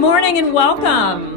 morning and welcome.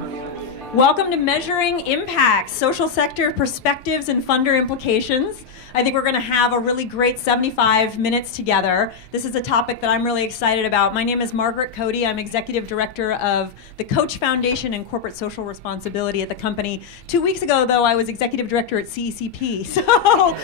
Welcome to Measuring Impact, Social Sector Perspectives and Funder Implications. I think we're going to have a really great 75 minutes together. This is a topic that I'm really excited about. My name is Margaret Cody. I'm Executive Director of the Coach Foundation and Corporate Social Responsibility at the company. 2 weeks ago, though, I was Executive Director at CECP. So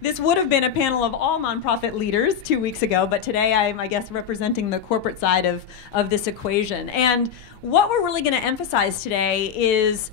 this would have been a panel of all nonprofit leaders 2 weeks ago, but today I'm, I guess, representing the corporate side of this equation. And what we're really going to emphasize today is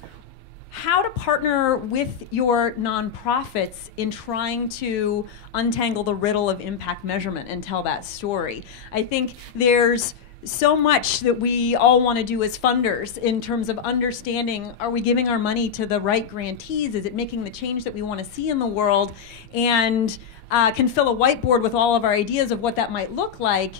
how to partner with your nonprofits in trying to untangle the riddle of impact measurement and tell that story. I think there's so much that we all want to do as funders in terms of understanding, are we giving our money to the right grantees? Is it making the change that we want to see in the world? And can fill a whiteboard with all of our ideas of what that might look like.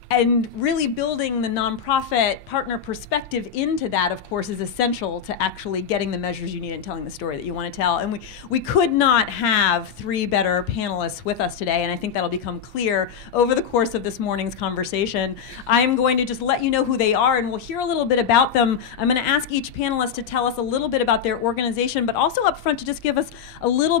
And really building the nonprofit partner perspective into that, of course, is essential to actually getting the measures you need and telling the story that you want to tell. And we could not have three better panelists with us today, and I think that'll become clear over the course of this morning's conversation. I'm going to just let you know who they are, and we'll hear a little bit about them. I'm going to ask each panelist to tell us a little bit about their organization, but also up front to just give us a little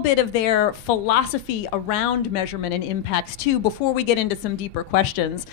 bit of their philosophy around measurement and impacts, too, before we get into some deeper questions.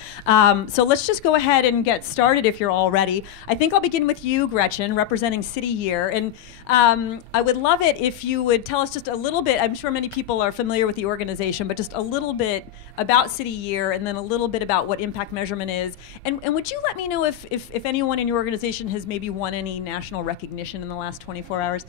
So let's just go ahead and get started if you're all ready. I think I'll begin with you, Gretchen, representing City Year. And I would love it if you would tell us just a little bit. I'm sure many people are familiar with the organization, but just a little bit about City Year and then a little bit about what impact measurement is. And would you let me know if anyone in your organization has maybe won any national recognition in the last 24 hours?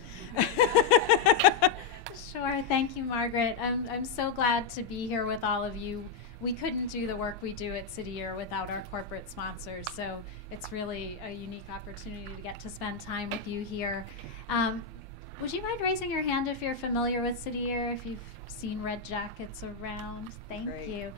Sure. Thank you, Margaret. I'm so glad to be here with all of you. We couldn't do the work we do at City Year without our corporate sponsors, so it's really a unique opportunity to get to spend time with you here. Would you mind raising your hand if you're familiar with City Year, if you've seen red jackets around? Thank you.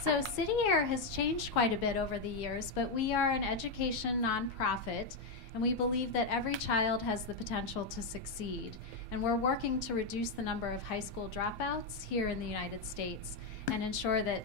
So City Year has changed quite a bit over the years, but we are an education nonprofit, and we believe that every child has the potential to succeed. And we're working to reduce the number of high school dropouts here in the United States and ensure that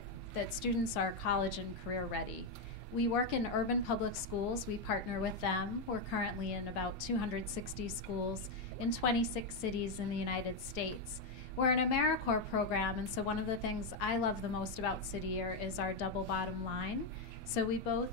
students are college and career ready. We work in urban public schools. We partner with them. We're currently in about 260 schools in 26 cities in the United States. We're an AmeriCorps program, and so one of the things I love the most about City Year is our double bottom line. So we both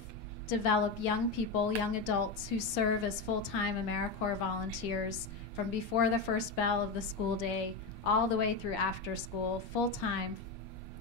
develop young people, young adults who serve as full-time AmeriCorps volunteers from before the first bell of the school day all the way through after school, full-time,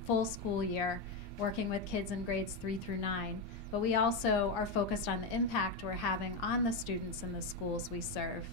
full school year, working with kids in grades 3 through 9. But we also are focused on the impact we're having on the students in the schools we serve.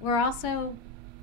We're also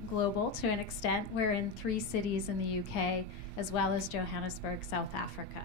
global to an extent. We're in 3 cities in the UK, as well as Johannesburg, South Africa.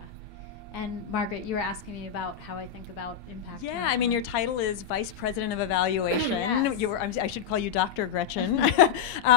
And Margaret, you were asking me about how I think about impact. Yeah, I mean, your title is Vice President of Evaluation. Yes. I should call you Dr. Gretchen.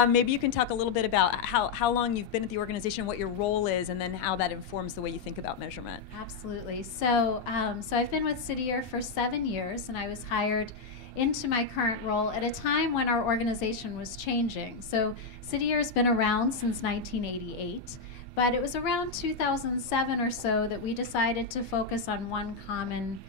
Maybe you can talk a little bit about how long you've been at the organization, what your role is, and then how that informs the way you think about measurement. Absolutely. So I've been with City Year for 7 years, and I was hired into my current role at a time when our organization was changing. So City Year has been around since 1988. But it was around 2007 or so that we decided to focus on one common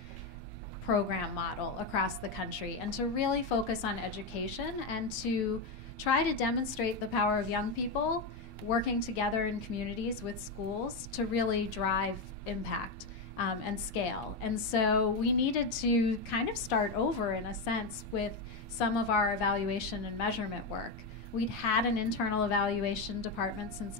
program model across the country and to really focus on education and to try to demonstrate the power of young people working together in communities with schools to really drive impact and scale. And so we needed to kind of start over in a sense with some of our evaluation and measurement work. We'd had an internal evaluation department since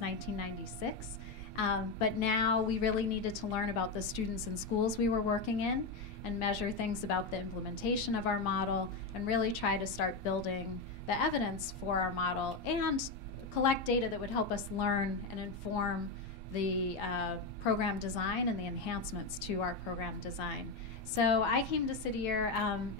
1996, but now we really needed to learn about the students and schools we were working in and measure things about the implementation of our model and really try to start building the evidence for our model and collect data that would help us learn and inform the program design and the enhancements to our program design. So I came to City Year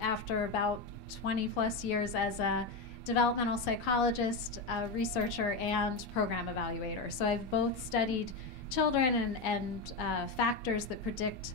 after about 20 plus years as a developmental psychologist, researcher, and program evaluator. So I've both studied children and factors that predict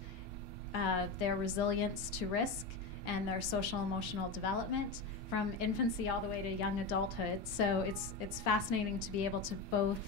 their resilience to risk and their social emotional development from infancy all the way to young adulthood. So it's fascinating to be able to both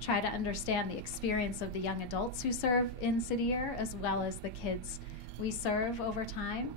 try to understand the experience of the young adults who serve in City Year as well as the kids we serve over time.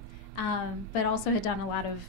but also had done a lot of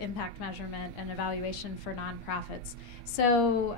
impact measurement and evaluation for nonprofits. So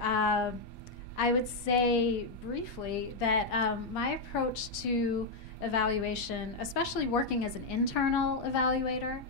I would say briefly that my approach to evaluation, especially working as an internal evaluator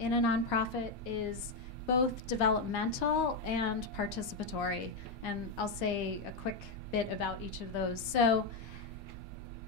in a nonprofit, is both developmental and participatory. And I'll say a quick bit about each of those. So,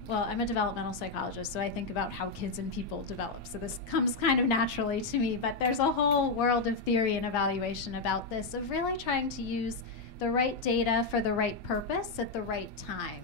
well, I'm a developmental psychologist, so I think about how kids and people develop. So this comes kind of naturally to me, but there's a whole world of theory and evaluation about this, of really trying to use the right data for the right purpose at the right time.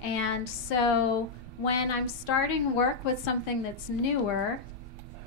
And so when I'm starting work with something that's newer,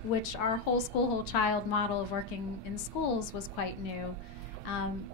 which our whole school, whole child model of working in schools was quite new,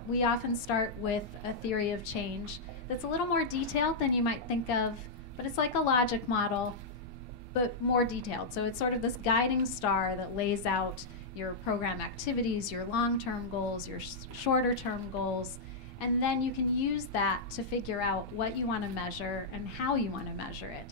we often start with a theory of change that's a little more detailed than you might think of, but it's like a logic model, but more detailed. So it's sort of this guiding star that lays out your program activities, your long-term goals, your shorter-term goals, and then you can use that to figure out what you want to measure and how you want to measure it.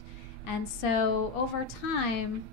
And so over time,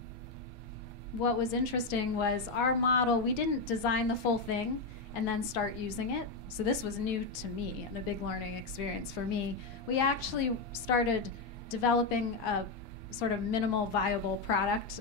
what was interesting was our model, we didn't design the full thing and then start using it. So this was new to me and a big learning experience for me. We actually started developing a sort of minimal viable product,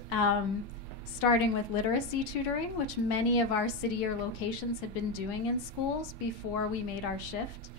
starting with literacy tutoring, which many of our city-year locations had been doing in schools before we made our shift.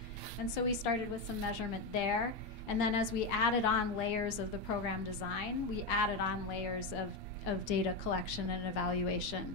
And so we started with some measurement there. And then as we added on layers of the program design, we added on layers of data collection and evaluation.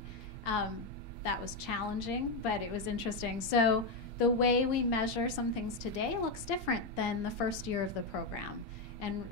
That was challenging, but it was interesting. So the way we measure some things today looks different than the first year of the program. And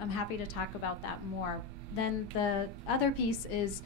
I'm happy to talk about that more. Then the other piece is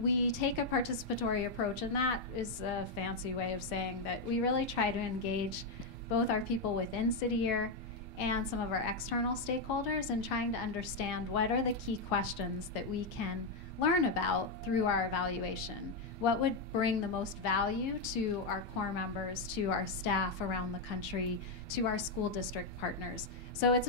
we take a participatory approach, and that is a fancy way of saying that we really try to engage both our people within City Year and some of our external stakeholders in trying to understand what are the key questions that we can learn about through our evaluation. What would bring the most value to our core members, to our staff around the country, to our school district partners? So it's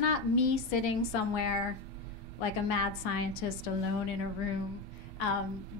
not me sitting somewhere like a mad scientist alone in a room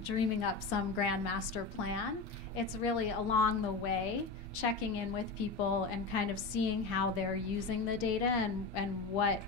dreaming up some grand master plan. It's really along the way checking in with people and kind of seeing how they're using the data and what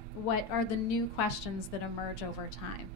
are the new questions that emerge over time.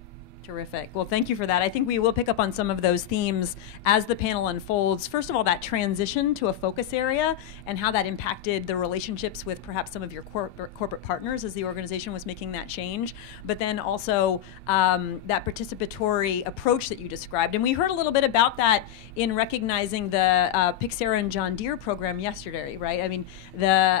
Terrific. Well, thank you for that. I think we will pick up on some of those themes as the panel unfolds. First of all, that transition to a focus area and how that impacted the relationships with perhaps some of your corporate partners as the organization was making that change, but then also that participatory approach that you described. And we heard a little bit about that in recognizing the Pixera and John Deere program yesterday, right? I mean, the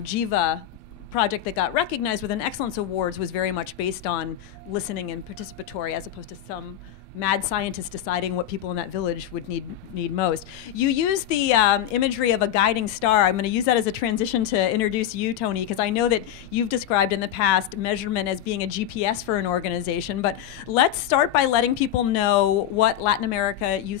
Jiva project that got recognized with an Excellence Awards was very much based on listening and participatory, as opposed to some mad scientist deciding what people in that village would need most. You use the imagery of a guiding star. I'm going to use that as a transition to introduce you, Tony, because I know that you've described in the past measurement as being a GPS for an organization, but let's start by letting people know what Latin America Youth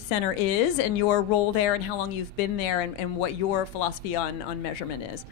Center is and your role there and how long you've been there and what your philosophy on measurement is.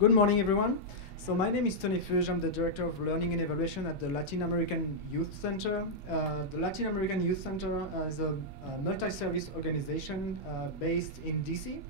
Good morning, everyone. So my name is Tony Fuge. I'm the Director of Learning and Evaluation at the Latin American Youth Center. The Latin American Youth Center is a multi-service organization based in DC.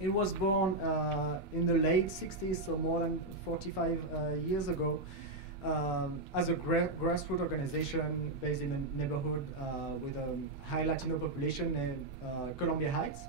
It was born in the late 60s, so more than 45 years ago, as a grassroots organization based in a neighborhood with a high Latino population named Columbia Heights.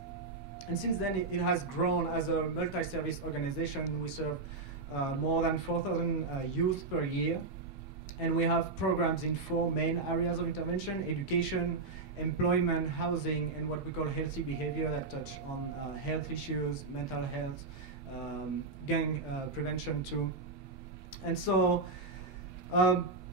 And since then, it has grown as a multi-service organization. We serve more than 4,000 youth per year. And we have programs in 4 main areas of intervention: education, employment, housing, and what we call healthy behavior that touch on health issues, mental health, gang prevention too. And so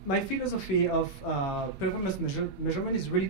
my philosophy of performance measurement is really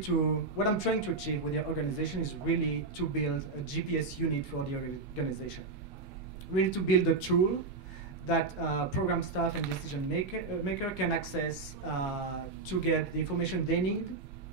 what I'm trying to achieve with the organization is really to build a GPS unit for the organization. Really to build a tool that program staff and decision maker can access to get the information they need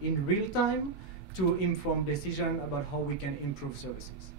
in real time to inform decision about how we can improve services.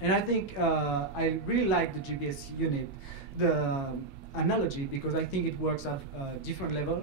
And I think I really like the GPS unit, the analogy, because I think it works at a different level.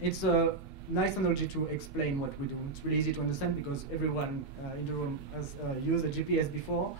It's a nice analogy to explain what we do. It's really easy to understand because everyone in the room has used a GPS before.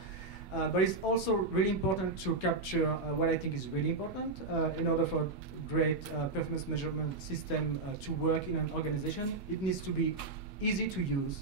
But it's also really important to capture what I think is really important in order for a great performance measurement system to work in an organization. It needs to be easy to use.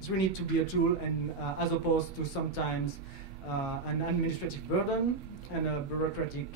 It really needs to be a tool, and as opposed to sometimes an administrative burden and a bureaucratic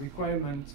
requirement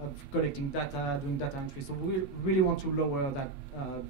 of collecting data, doing data entry. So we really want to lower that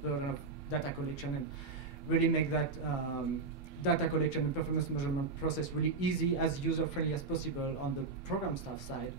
burden of data collection and really make that data collection and performance measurement process really easy, as user-friendly as possible on the program staff side.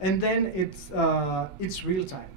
And then it's real time,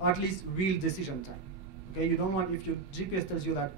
or at least real decision time. Okay, you don't want, if your GPS tells you that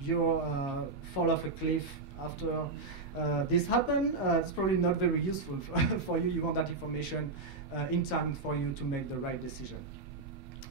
you fall off a cliff after this happened, it's probably not very useful for you. You want that information in time for you to make the right decision.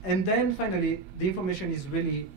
And then finally, the information is really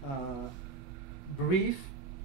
brief,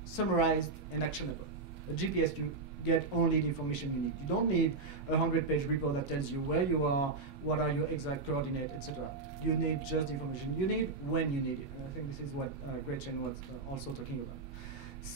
summarized, and actionable. A GPS, you get only the information you need. You don't need a 100-page report that tells you where you are, what are your exact coordinates, etc. You need just the information you need when you need it. And I think this is what Gretchen was also talking about.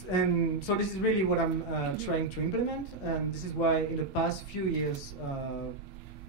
And so this is really what I'm trying to implement, and this is why in the past few years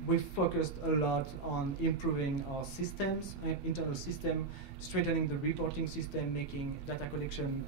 we've focused a lot on improving our systems, internal system, strengthening the reporting system, making data collection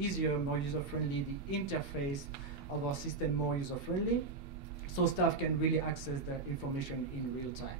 easier, more user-friendly, the interface of our system more user-friendly, so staff can really access the information in real time.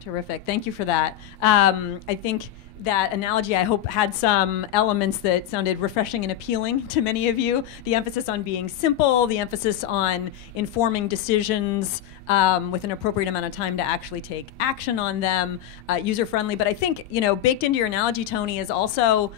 Terrific. Thank you for that. I think that analogy, I hope, had some elements that sounded refreshing and appealing to many of you. The emphasis on being simple, the emphasis on informing decisions with an appropriate amount of time to actually take action on them, user-friendly. But I think, baked into your analogy, Tony, is also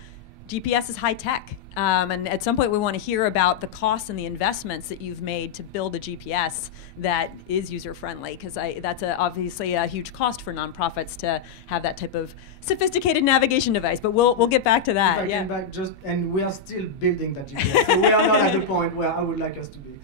GPS is high tech. And at some point we want to hear about the costs and the investments that you've made to build a GPS that is user-friendly, because that's obviously a huge cost for nonprofits to have that type of sophisticated navigation device. But we'll get back to that. If I came back and we are still building that GPS, so we are not at the point where I would like us to be.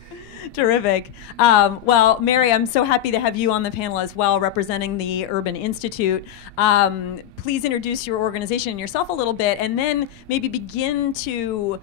Terrific. Well, Mary, I'm so happy to have you on the panel as well, representing the Urban Institute. Please introduce your organization and yourself a little bit, and then maybe begin to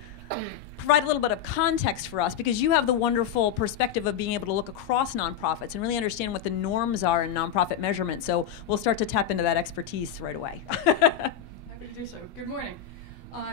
provide a little bit of context for us, because you have the wonderful perspective of being able to look across nonprofits and really understand what the norms are in nonprofit measurement. So we'll start to tap into that expertise right away. Happy to do so. Good morning.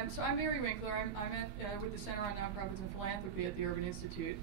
So I'm Mary Winkler. I'm with the Center on Nonprofits and Philanthropy at the Urban Institute.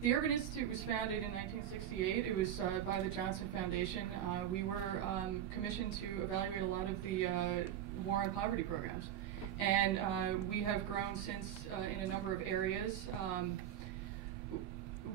The Urban Institute was founded in 1968. It was by the Johnson Foundation. We were commissioned to evaluate a lot of the war on poverty programs. And we have grown since in a number of areas.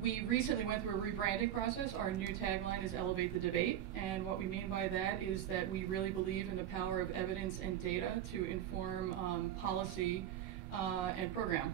We recently went through a rebranding process. Our new tagline is Elevate the Debate. And what we mean by that is that we really believe in the power of evidence and data to inform policy and program.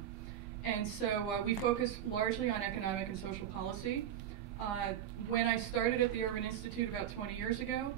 And so we focus largely on economic and social policy. When I started at the Urban Institute about 20 years ago,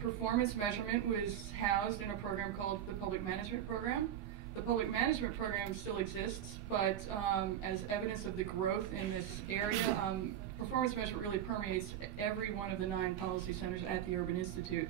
performance measurement was housed in a program called the Public Management Program. The Public Management Program still exists, but as evidence of the growth in this area, performance measurement really permeates every one of the 9 policy centers at the Urban Institute.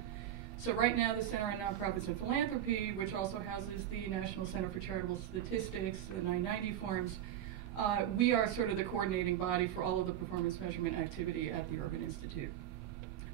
So right now, the Center on Nonprofits and Philanthropy, which also houses the National Center for Charitable Statistics, the 990 forums, we are sort of the coordinating body for all of the performance measurement activity at the Urban Institute.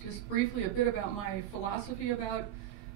Just briefly, a bit about my philosophy about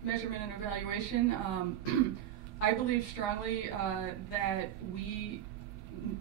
measurement and evaluation. I believe strongly that we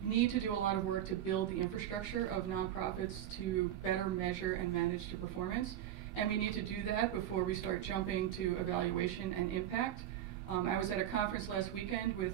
need to do a lot of work to build the infrastructure of nonprofits to better measure and manage the performance. And we need to do that before we start jumping to evaluation and impact. I was at a conference last weekend with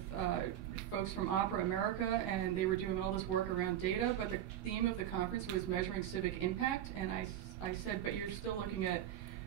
folks from Opera America, and they were doing all this work around data, but the theme of the conference was measuring civic impact. And I said, but you're still looking at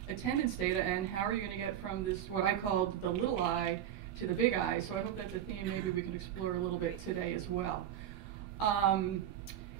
attendance data, and how are you going to get from this, what I called the little I, to the big I? So I hope that's a theme maybe we can explore a little bit today as well.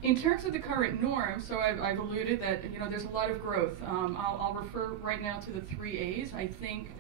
In terms of the current norm, so I've alluded that there's a lot of growth. I'll refer right now to the 3 A's. I think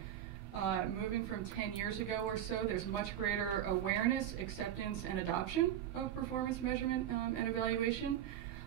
moving from 10 years ago or so, there's much greater awareness, acceptance, and adoption of performance measurement and evaluation.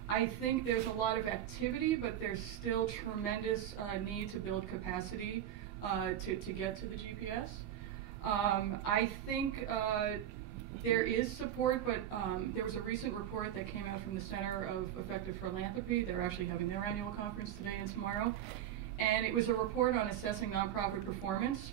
I think there's a lot of activity, but there's still tremendous need to build capacity to get to the GPS. I think there is support, but there was a recent report that came out from the Center of Effective Philanthropy. They're actually having their annual conference today and tomorrow. And it was a report on assessing nonprofit performance.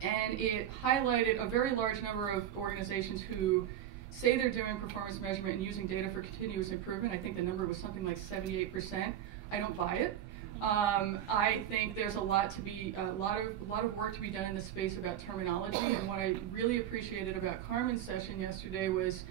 And it highlighted a very large number of organizations who say they're doing performance measurement and using data for continuous improvement. I think the number was something like 78%. I don't buy it. I think there's a lot of work to be done in this space about terminology. And what I really appreciated about Carmen's session yesterday was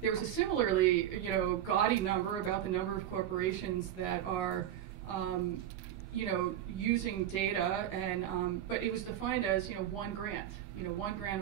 there was a similarly, gaudy number about the number of corporations that are, using data, and but it was defined as one grant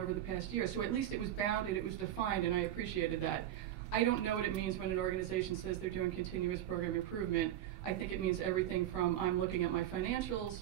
over the past year. So at least it was bounded, it was defined, and I appreciated that. I don't know what it means when an organization says they're doing continuous program improvement. I think it means everything from I'm looking at my financials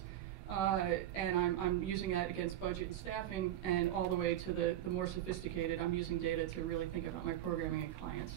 and I'm using that against budget and staffing, and all the way to the more sophisticated, I'm using data to really think about my programming and clients.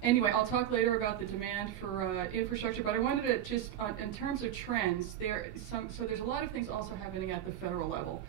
Anyway, I'll talk later about the demand for infrastructure, but I wanted to just, in terms of trends, so there's a lot of things also happening at the federal level.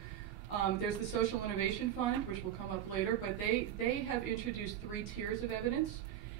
There's the Social Innovation Fund, which will come up later, but they have introduced 3 tiers of evidence.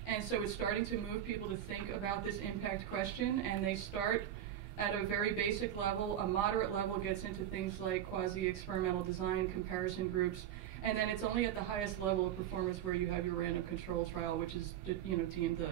And so it's starting to move people to think about this impact question, and they start at a very basic level. A moderate level gets into things like quasi-experimental design, comparison groups, and then it's only at the highest level of performance where you have your random control trial, which is deemed the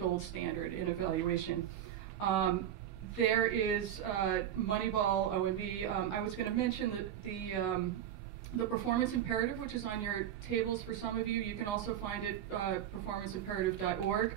gold standard in evaluation. There is Moneyball OMB. I was going to mention the performance imperative, which is on your tables for some of you. You can also find it performanceimperative.org.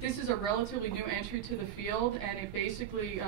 This is a relatively new entry to the field, and it basically,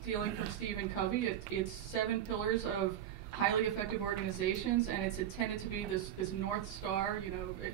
stealing from Stephen Covey, it's 7 pillars of highly effective organizations, and it's intended to be this North Star,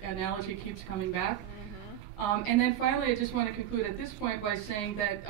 analogy keeps coming back. And then finally, I just want to conclude at this point by saying that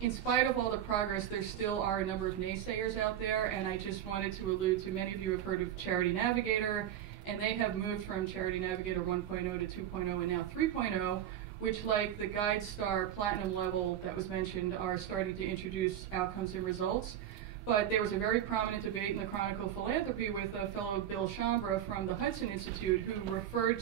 in spite of all the progress, there still are a number of naysayers out there, and I just wanted to allude to, many of you have heard of Charity Navigator, and they have moved from Charity Navigator 1.0 to 2.0 and now 3.0, which, like the GuideStar Platinum level that was mentioned, are starting to introduce outcomes and results. But there was a very prominent debate in the Chronicle of Philanthropy with a fellow Bill Shambra from the Hudson Institute, who referred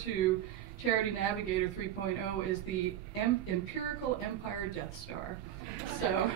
to Charity Navigator 3.0 is the empirical empire Death Star. So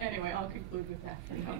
anyway, I'll conclude with that for now.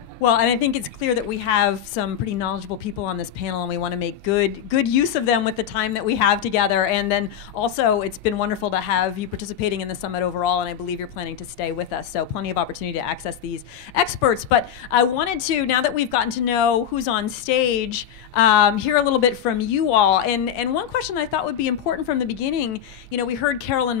Well, and I think it's clear that we have some pretty knowledgeable people on this panel, and we want to make good use of them with the time that we have together. And then also, it's been wonderful to have you participating in the summit overall, and I believe you're planning to stay with us. So plenty of opportunity to access these experts. But I wanted to, now that we've gotten to know who's on stage, hear a little bit from you all. And one question I thought would be important from the beginning, we heard Carolyn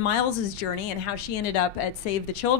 Miles's journey and how she ended up at Save the Children.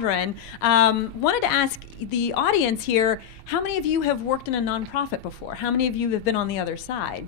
Wanted to ask the audience here, how many of you have worked in a nonprofit before? How many of you have been on the other side?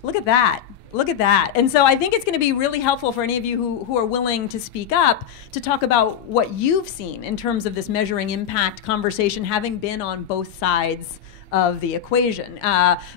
Look at that. Look at that. And so I think it's going to be really helpful for any of you who are willing to speak up to talk about what you've seen in terms of this measuring impact conversation, having been on both sides of the equation.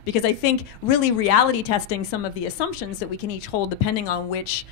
Because I think really reality testing some of the assumptions that we can each hold depending on which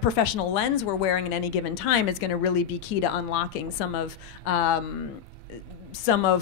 professional lens we're wearing at any given time is going to really be key to unlocking some of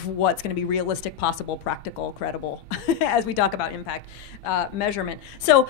what's going to be realistic, possible, practical, credible as we talk about impact measurement. So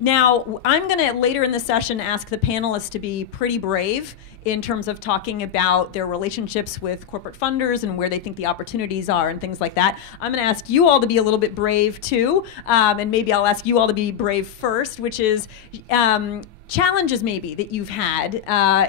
now I'm going to later in the session ask the panelists to be pretty brave in terms of talking about their relationships with corporate funders and where they think the opportunities are and things like that. I'm going to ask you all to be a little bit brave too, and maybe I'll ask you all to be brave first, which is challenges maybe that you've had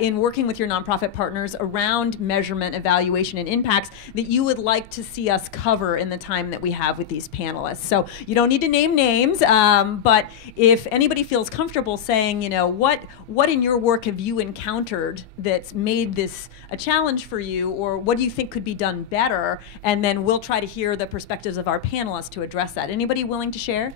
in working with your nonprofit partners around measurement, evaluation, and impacts that you would like to see us cover in the time that we have with these panelists. So you don't need to name names, but if anybody feels comfortable saying, what in your work have you encountered that's made this a challenge for you, or what do you think could be done better, and then we'll try to hear the perspectives of our panelists to address that. Anybody willing to share?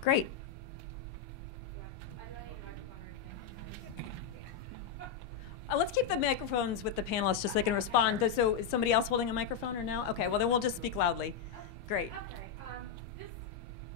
Great. Let's keep the microphones with the panelists just so they can respond. So is somebody else holding a microphone or no? Okay, well then we'll just speak loudly. Great. Okay.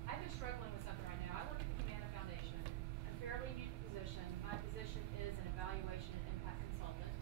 I've been struggling with something right now. I work at the Humana Foundation, a fairly new position. My position is an evaluation and impact consultant.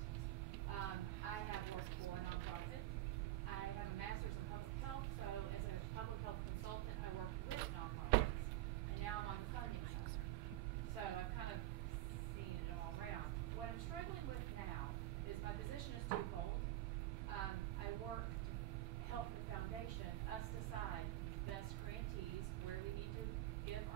I have worked for a nonprofit,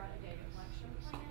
figure out a data collection plan,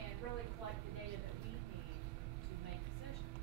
and really collect the data that we need to make decisions.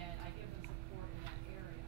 And I give them support in that area.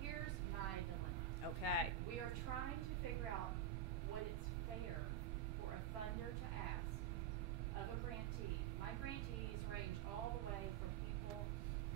Here's my dilemma. Okay. We are trying to figure out what it's fair for a funder to ask of a grantee. My grantees range all the way from people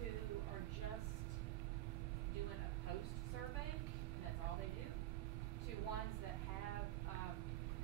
who are just doing a post survey, and that's all they do, to ones that have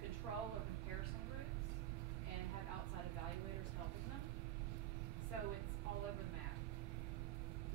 control of comparison groups and have outside evaluators helping them. So it's all over the map.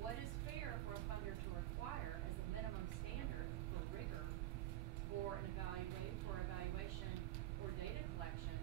What is fair for a funder to require as a minimum standard for rigor for an evaluation or data collection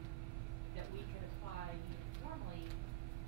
that we could apply uniformly?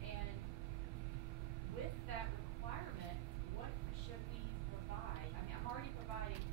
And with that requirement, what should we provide? I mean, I'm already providing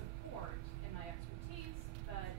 support in my expertise, but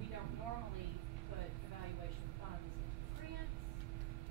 we don't normally put evaluation funds into grants.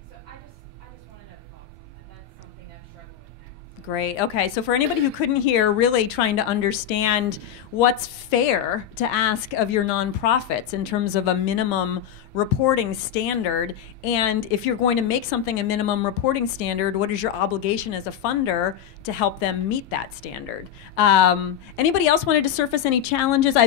So I just want to know thoughts on that. That's something I'm struggling with now. Great. Okay, so for anybody who couldn't hear, really trying to understand what's fair to ask of your nonprofits in terms of a minimum reporting standard, and if you're going to make something a minimum reporting standard, what is your obligation as a funder to help them meet that standard? Anybody else wanted to surface any challenges? I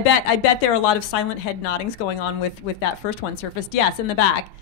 bet there are a lot of silent head noddings going on with that first one surfaced. Yes, in the back.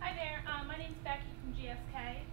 Hi there, my name's Becky from GSK.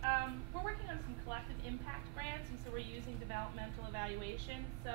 We're working on some collective impact grants, and so we're using developmental evaluation. So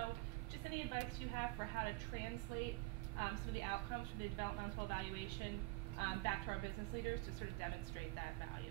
just any advice you have for how to translate some of the outcomes from the developmental evaluation back to our business leaders to sort of demonstrate that value.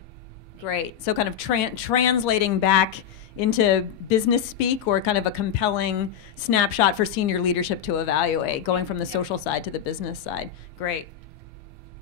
Great. So kind of translating back into business speak, or kind of a compelling snapshot for senior leadership to evaluate, going from the social side to the business side. Great.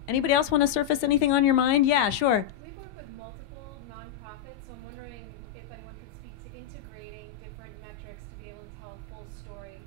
Anybody else want to surface anything on your mind? Yeah, sure. We work with multiple nonprofits, so I'm wondering if anyone could speak to integrating different metrics to be able to tell a full story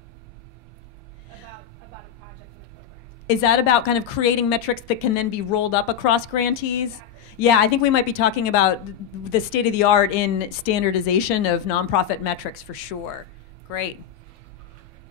about a project in the program. Is that about kind of creating metrics that can then be rolled up across grantees? Exactly. Yeah, I think we might be talking about the state of the art in standardization of nonprofit metrics for sure. Great.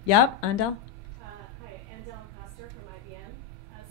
Yep, Andel? Hi, Andel Coster from IBM.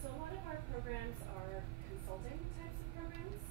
So a lot of our programs are consulting types of programs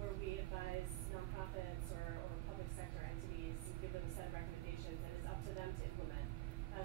where we advise nonprofits or public sector entities and give them a set of recommendations, and it's up to them to implement.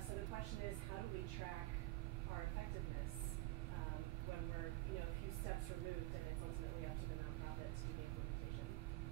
So the question is, how do we track our effectiveness when we're a few steps removed, and it's ultimately up to the nonprofit to do the implementation?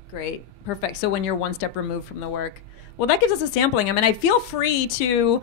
Great. Perfect. So when you're one step removed from the work. Well, that gives us a sampling. I mean, I feel free to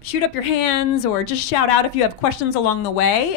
shoot up your hands or just shout out if you have questions along the way.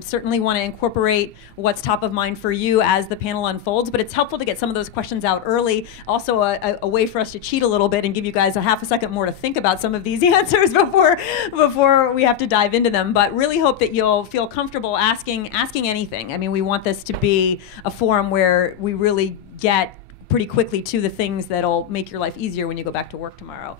Certainly want to incorporate what's top of mind for you as the panel unfolds, but it's helpful to get some of those questions out early. Also a way for us to cheat a little bit and give you guys a half a second more to think about some of these answers before we have to dive into them. But really hope that you'll feel comfortable asking anything. I mean, we want this to be a forum where we really get pretty quickly to the things that'll make your life easier when you go back to work tomorrow.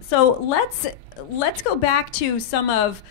So let's go back to some of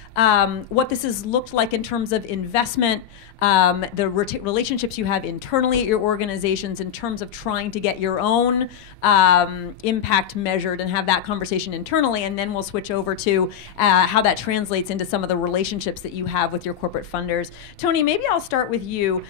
what this has looked like in terms of investment, the relationships you have internally at your organizations in terms of trying to get your own impact measured and have that conversation internally, and then we'll switch over to how that translates into some of the relationships that you have with your corporate funders. Tony, maybe I'll start with you.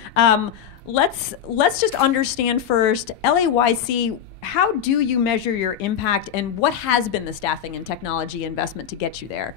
Let's just understand first, LAYC, how do you measure your impact, and what has been the staffing and technology investment to get you there?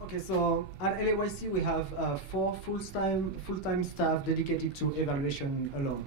Okay, so at LAYC we have 4 full-time staff dedicated to evaluation alone.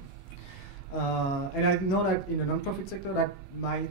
And I know that in the nonprofit sector that might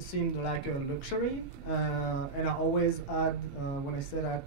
seem like a luxury, and I always add when I say that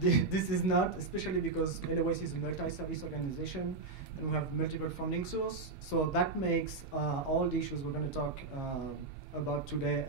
this is not, especially because LAYC is a multi-service organization and we have multiple funding sources. So that makes all the issues we're going to talk about today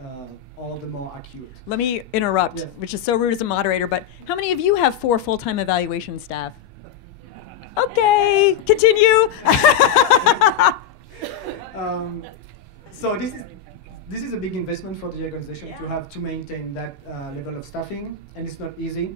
all the more acute. Let me interrupt, yes, which is so rude as a moderator, but how many of you have 4 full-time evaluation staff? Okay, continue. So this is a big investment for the organization, yeah, to have to maintain that level of staffing, and it's not easy.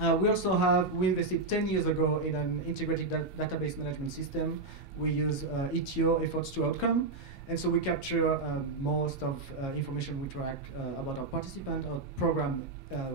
We invested 10 years ago in an integrated database management system. We use ETO, efforts to outcome, and so we capture most of information we track about our participant or program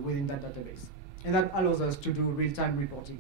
within that database. and that allows us to do real-time reporting.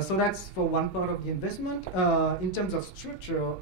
So that's for one part of the investment. In terms of structure,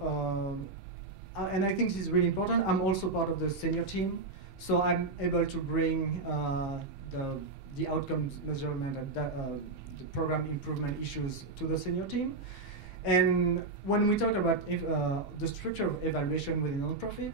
and I think this is really important, I'm also part of the senior team, so I'm able to bring the outcomes measurement and the program improvement issues to the senior team. And when we talk about the structure of evaluation within nonprofit,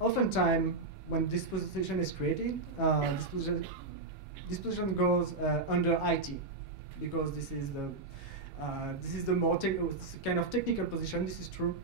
oftentimes when this position is created, this position goes under IT, because this is the more kind of technical position. This is true,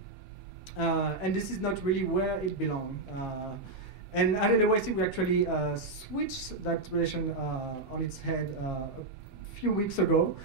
and this is not really where it belongs. And at LAYC, we actually switched that relation on its head a few weeks ago,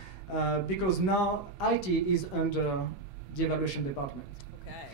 because now IT is under the evaluation department. Okay.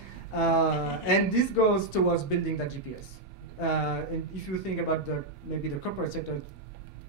And this goes towards building that GPS. And if you think about maybe the corporate sector, it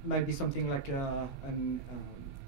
might be something like an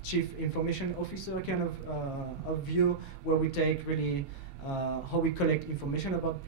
chief information officer kind of view, where we take really how we collect information about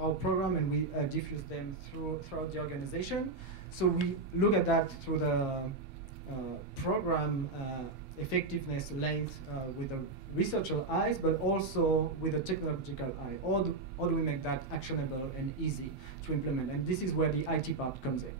our program, and we diffuse them throughout the organization. So we look at that through the program effectiveness length with the researcher eyes, but also with a technological eye. How do we make that actionable and easy to implement? And this is where the IT part comes in.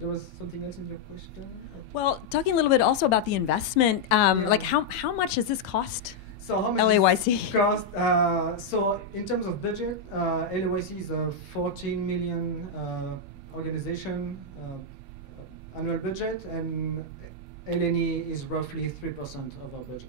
There was something else in your question? Well, talking a little bit also about the investment, like how much does this cost? So how much LAYC cost? So in terms of budget, LAYC is a 14 million organization annual budget, and LNE is roughly 3% of our budget.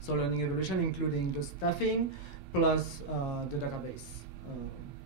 So learning evolution, including the staffing plus the database.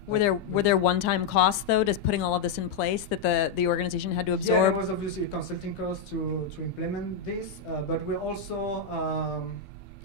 Were there one-time costs though, just putting all of this in place that the organization had to absorb? Yeah, there was obviously consulting costs to implement this, but we're also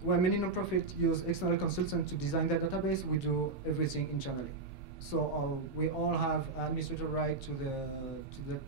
where many nonprofits use external consultants to design their database, we do everything internally. So we all have administrative right to the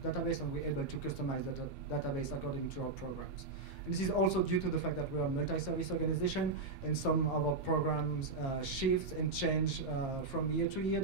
database, and we're able to customize the database according to our programs. And this is also due to the fact that we are a multi-service organization, and some of our programs shift and change from year to year,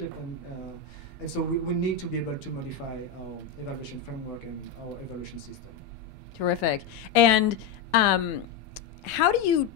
and so we need to be able to modify our evaluation framework and our evaluation system. Terrific. And how do you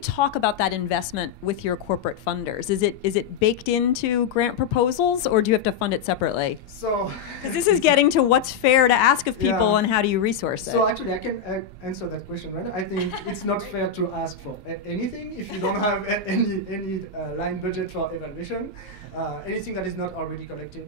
talk about that investment with your corporate funders? Is it baked into grant proposals, or do you have to fund it separately? So, because this is getting to what's fair to ask of people, yeah. And how do you resource it? So actually, I can answer that question, right? I think it's not fair to ask for anything if you don't have any line budget for evaluation, anything that is not already collected.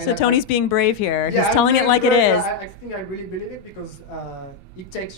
So Tony's being brave here. Yeah, he's telling it like it is. I think I really believe it, because it takes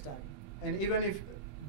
time. And even if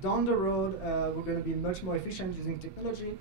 down the road we're going to be much more efficient using technology,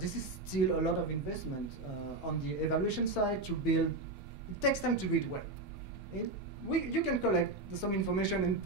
this is still a lot of investment on the evaluation side to build. It takes time to do it well. You can collect some information and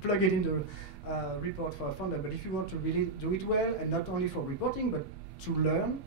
plug it into a report for a funder, but if you want to really do it well, and not only for reporting, but to learn,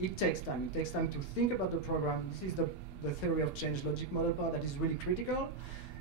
it takes time. It takes time to think about the program. This is the theory of change logic model part that is really critical,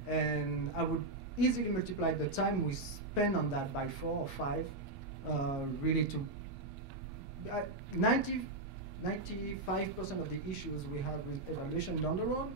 and I would easily multiply the time we spend on that by 4 or 5, really to 95% of the issues we have with evaluation down the road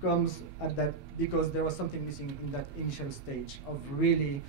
comes at that, because there was something missing in that initial stage of really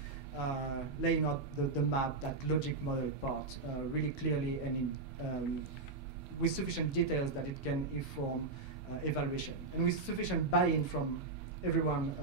laying out the map, that logic model part, really clearly and with sufficient details that it can inform evaluation, and with sufficient buy-in from everyone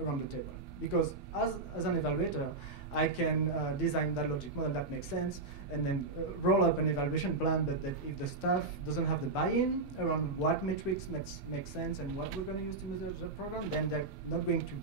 around the table. Because as an evaluator, I can design that logic model that makes sense, and then roll up an evaluation plan, but that if the staff doesn't have the buy-in around what metrics makes sense and what we're going to use to measure the program, then they're not going to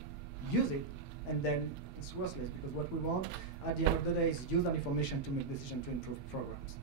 use it, and then it's worthless, because what we want at the end of the day is use that information to make decisions to improve programs.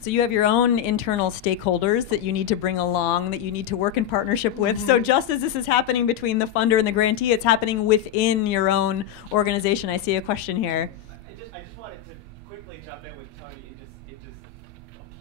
So you have your own internal stakeholders that you need to bring along, that you need to work in partnership with. So just as this is happening between the funder and the grantee, it's happening within your own organization. I see a question here. I just wanted to quickly jump in with Tony and just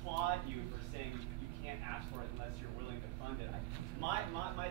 applaud you for saying you can't ask for it unless you're willing to fund it. My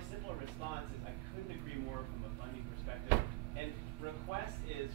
simple response is I couldn't agree more from a funding perspective. And request is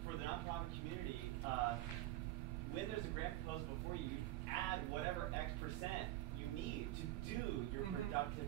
for the nonprofit community, when there's a grant proposal before you, add whatever X% you need to do your productive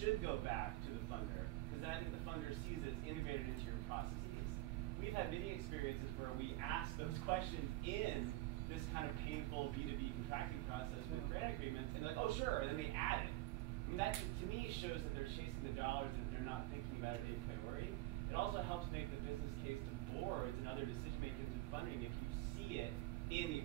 should go back to the funder, because then I think the funder sees it as integrated into your processes. We've had many experiences where we ask those questions in this kind of painful B2B contracting process with grant agreements, and they're like, oh sure, and then they add it. I mean, that to me shows that they're chasing the dollars and they're not thinking about it a priori. It also helps make the business case to boards and other decision makers in funding if you see it in the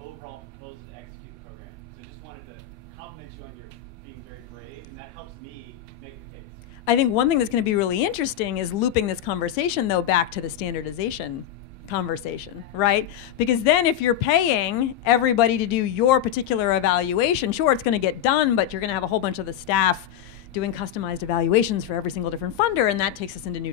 overall proposal to execute the program. So I just wanted to compliment you on your being very brave, and that helps me make the case. I think one thing that's going to be really interesting is looping this conversation, though, back to the standardization conversation, right? Because then if you're paying everybody to do your particular evaluation, sure, it's going to get done, but you're going to have a whole bunch of the staff doing customized evaluations for every single different funder, and that takes us into new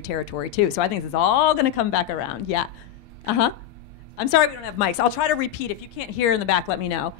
territory, too. So I think this is all going to come back around. Yeah. Uh-huh. I'm sorry we don't have mics. I'll try to repeat. If you can't hear in the back, let me know.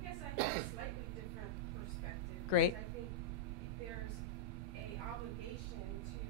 I guess I have a slightly different perspective. Great. I think there's an obligation to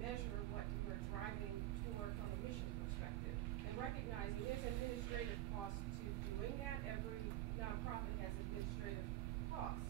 measure what you are driving toward from a mission perspective, and recognizing there's administrative cost to doing that. Every nonprofit has administrative costs.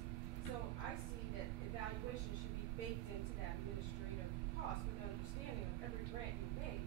So I see that evaluation should be baked into that administrative cost with an understanding of every grant you make,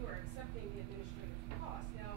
you are accepting the administrative cost. Now,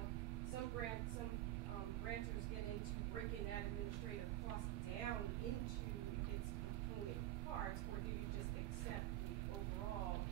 some grantors get into breaking that administrative cost down into its component parts, or do you just accept the overall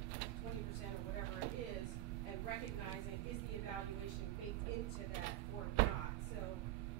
20% or whatever it is, and recognizing is the evaluation baked into that or not? So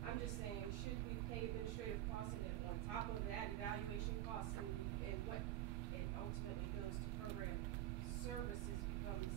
I'm just saying, should we pay administrative costs and then on top of that evaluation costs, and what it ultimately goes to program services becomes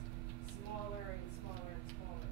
smaller and smaller and smaller.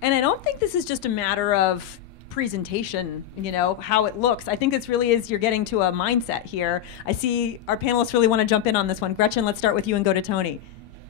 And I don't think this is just a matter of presentation, you know, how it looks. I think this really is, you're getting to a mindset here. I see our panelists really want to jump in on this one. Gretchen, let's start with you and go to Tony.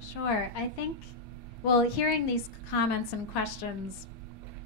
Sure. I think, well, hearing these comments and questions,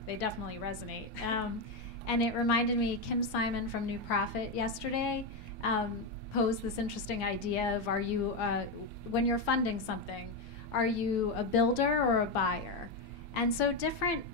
they definitely resonate. And it reminded me, Kim Simon from New Profit yesterday posed this interesting idea of, are you, when you're funding something, are you a builder or a buyer? And so different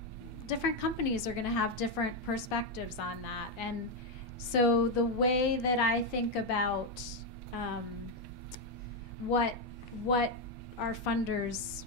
companies are going to have different perspectives on that. And so the way that I think about what our funders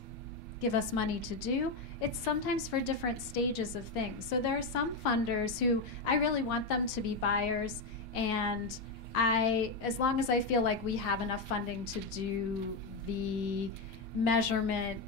give us money to do, it's sometimes for different stages of things. So there are some funders who I really want them to be buyers, and as long as I feel like we have enough funding to do the measurement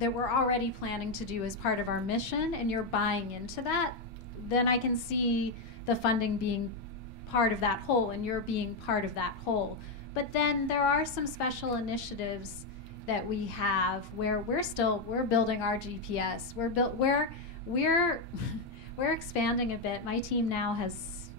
that we're already planning to do as part of our mission, and you're buying into that, then I can see the funding being part of that whole, and you're being part of that whole. But then there are some special initiatives that we have where we're building our GPS. We're expanding a bit. My team now has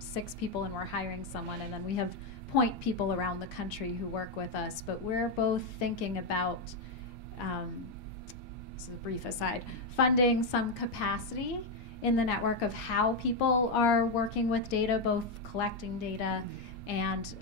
6 people, and we're hiring someone, and then we have point people around the country who work with us. But we're both thinking about, this is a brief aside, funding some capacity in the network of how people are working with data, both collecting data and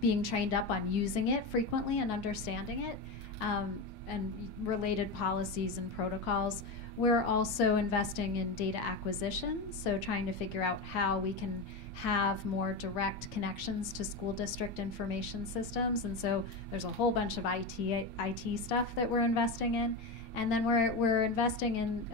being trained up on using it frequently and understanding it, and related policies and protocols. We're also investing in data acquisition, so trying to figure out how we can have more direct connections to school district information systems. And so there's a whole bunch of IT stuff that we're investing in. And then we're investing in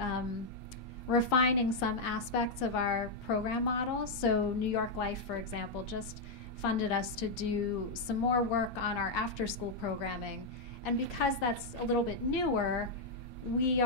refining some aspects of our program models. So New York Life, for example, just funded us to do some more work on our after-school programming. And because that's a little bit newer, we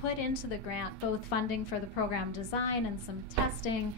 put into the grant both funding for the program design and some testing,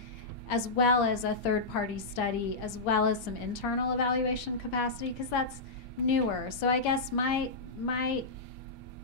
as well as a third-party study, as well as some internal evaluation capacity, because that's newer. So I guess my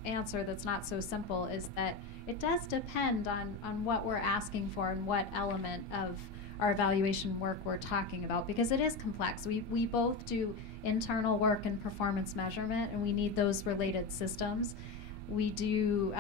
answer that's not so simple is that it does depend on what we're asking for and what element of our evaluation work we're talking about, because it is complex. We both do internal work and performance measurement, and we need those related systems. We do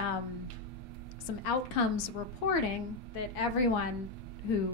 some outcomes reporting that everyone who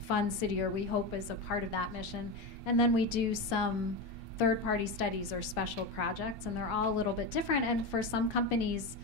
funds City, or we hope is a part of that mission. And then we do some third-party studies or special projects, and they're all a little bit different. And for some companies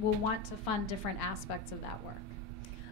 will want to fund different aspects of that work.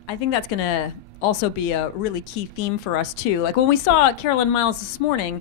I think that's going to also be a really key theme for us too. Like when we saw Carolyn Miles this morning,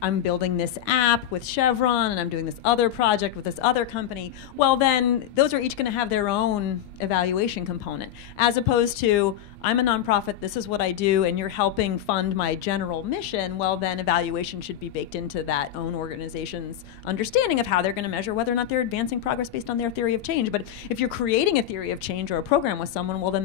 I'm building this app with Chevron and I'm doing this other project with this other company. Well, then those are each going to have their own evaluation component, as opposed to I'm a nonprofit, this is what I do, and you're helping fund my general mission. Well, then evaluation should be baked into that own organization's understanding of how they're going to measure whether or not they're advancing progress based on their theory of change. But if you're creating a theory of change or a program with someone, well, then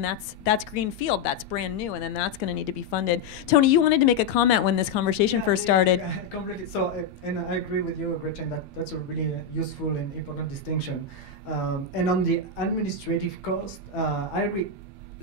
that's green field, that's brand new, and then that's going to need to be funded. Tony, you wanted to make a comment when this conversation first started. Completely. So, and I agree with you, Gretchen, that's a really useful and important distinction. And on the administrative cost, I agree.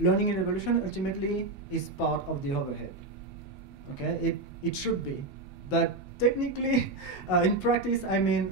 Learning and evolution ultimately is part of the overhead. Okay, it should be, but technically, in practice, I mean,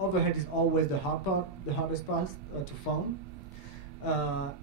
overhead is always the hardest part to fund.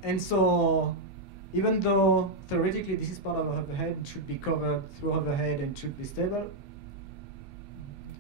And so, even though theoretically this is part of overhead, it should be covered through overhead and should be stable.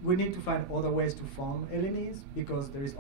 We need to find other ways to fund LNEs because there is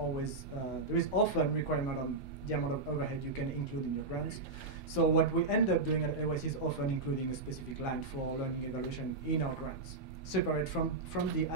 often requirement on the amount of overhead you can include in your grants. So what we end up doing at AOS is often including a specific line for learning evaluation in our grants, separate from the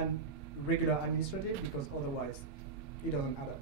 regular administrative, because otherwise it doesn't add up.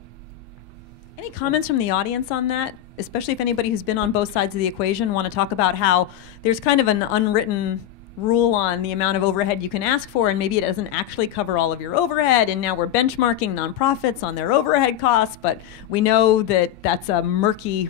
Any comments from the audience on that? Especially if anybody who's been on both sides of the equation want to talk about how there's kind of an unwritten rule on the amount of overhead you can ask for, and maybe it doesn't actually cover all of your overhead, and now we're benchmarking nonprofits on their overhead costs, but we know that that's a murky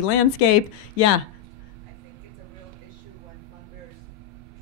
landscape. Yeah. I think it's a real issue when funders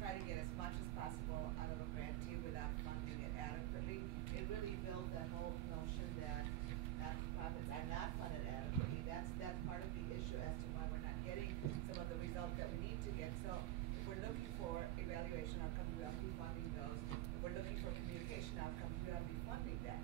try to get as much as possible out of a grantee without funding it adequately. It really builds that whole notion that nonprofits are not funded adequately. That's part of the issue as to why we're not getting some of the results that we need to get. So if we're looking for evaluation outcomes, we ought to be funding those. If we're looking for communication outcomes, we ought to be funding that.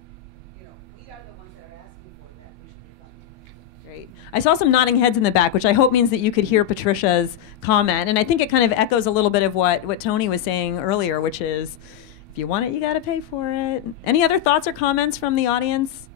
You know, we are the ones that are asking for that. We should be funding that. Great. I saw some nodding heads in the back, which I hope means that you could hear Patricia's comment. And I think it kind of echoes a little bit of what Tony was saying earlier, which is if you want it, you got to pay for it. Any other thoughts or comments from the audience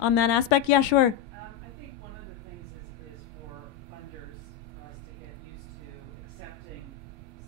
on that aspect? Yeah, sure. I think one of the things is for funders for us to get used to accepting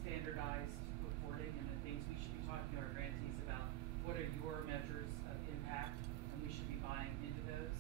standardized reporting, and the things we should be talking to our grantees about what are your measures of impact, and we should be buying into those.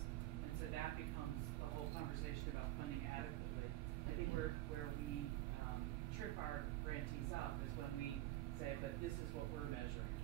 And so that becomes the whole conversation about funding adequately. I think where we trip our grantees up is when we say, but this is what we're measuring,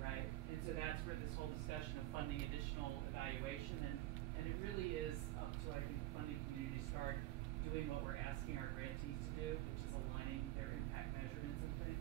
right? And so that's where this whole discussion of funding additional evaluation, and it really is up to, I think, the funding community to start doing what we're asking our grantees to do, which is aligning their impact measurements and things.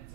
And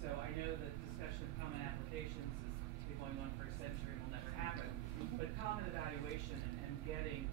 so I know that discussion of common applications has been going on for a century and will never happen, but common evaluation and getting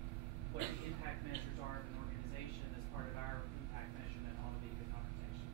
what the impact measures are of an organization as part of our impact measurement ought to be a good conversation.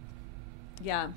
Yeah.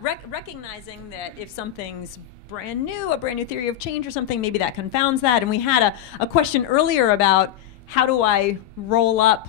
Recognizing that if something's brand new, a brand new theory of change or something, maybe that confounds that. And we had a question earlier about how do I roll up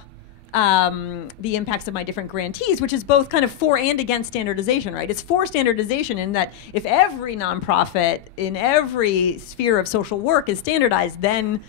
the impacts of my different grantees, which is both kind of for and against standardization, right? It's for standardization in that if every nonprofit in every sphere of social work is standardized, then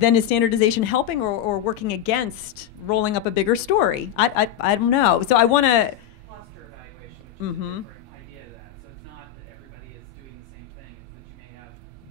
is standardization helping or working against rolling up a bigger story? I don't know. So I want to... Cluster evaluation, which is a different idea to that. So it's not that everybody is doing the same thing. It's that you may have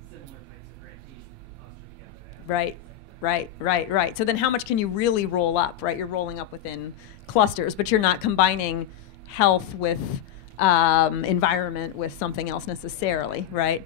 similar types of grantees that cluster together. Right. So then how much can you really roll up, right? You're rolling up within clusters, but you're not combining health with environment with something else necessarily, right?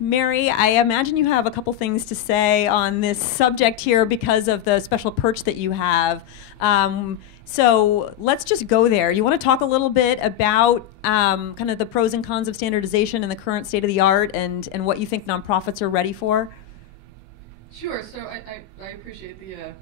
Mary, I imagine you have a couple things to say on this subject here because of the special perch that you have. So let's just go there. You want to talk a little bit about kind of the pros and cons of standardization and the current state of the art and what you think nonprofits are ready for? Sure. So I appreciate the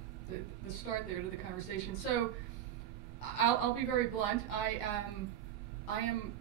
start there to the conversation. So I'll be very blunt. I am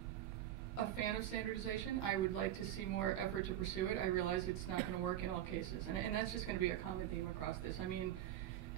a fan of standardization. I would like to see more effort to pursue it. I realize it's not going to work in all cases, and that's just going to be a common theme across this. I mean,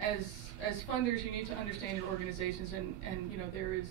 as funders, you need to understand your organizations, and you know there is.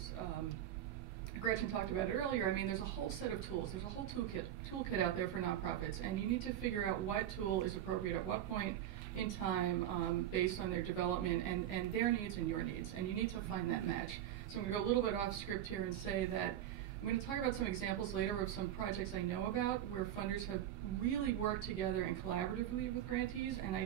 Gretchen talked about it earlier. I mean, there's a whole set of tools. There's a whole toolkit out there for nonprofits, and you need to figure out what tool is appropriate at what point in time based on their development and their needs and your needs, and you need to find that match. So I'm going to go a little bit off script here and say that I'm going to talk about some examples later of some projects I know about where funders have really worked together and collaboratively with grantees, and I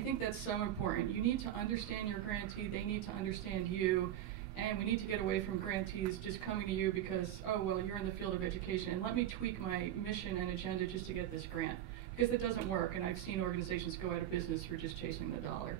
think that's so important. You need to understand your grantee, they need to understand you, and we need to get away from grantees just coming to you because, oh, well, you're in the field of education, and let me tweak my mission and agenda just to get this grant. Because it doesn't work, and I've seen organizations go out of business for just chasing the dollar.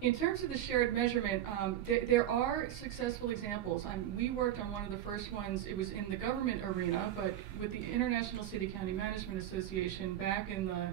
In terms of the shared measurement, there are successful examples. We worked on one of the first ones. It was in the government arena, but with the International City County Management Association back in the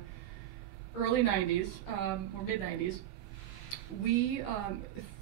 early 90s, or mid-90s,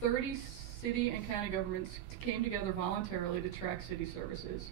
30 city and county governments came together voluntarily to track city services.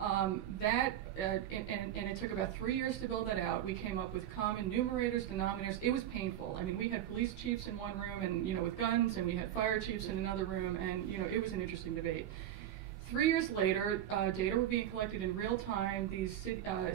And it took about 3 years to build that out. We came up with common numerators, denominators. It was painful. I mean, we had police chiefs in one room and, with guns, and we had fire chiefs in another room, and, it was an interesting debate. 3 years later, data were being collected in real time. These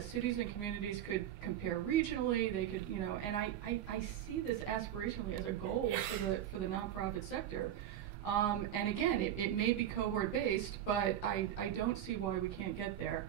cities and communities could compare regionally. They could, and I see this aspirationally as a goal for the nonprofit sector. And again, it may be cohort-based, but I don't see why we can't get there.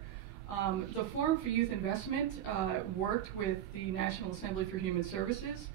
The Forum for Youth Investment worked with the National Assembly for Human Services.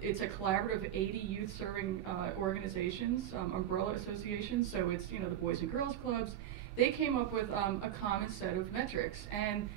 It's a collaborative of 80 youth-serving organizations, umbrella associations, so it's the Boys and Girls Clubs. They came up with a common set of metrics. And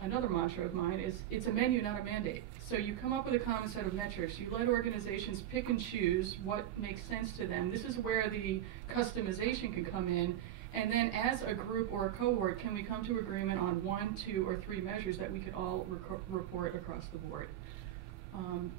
another mantra of mine is, it's a menu, not a mandate. So you come up with a common set of metrics. You let organizations pick and choose what makes sense to them. This is where the customization can come in. And then as a group or a cohort, can we come to agreement on 1, 2, or 3 measures that we could all report across the board?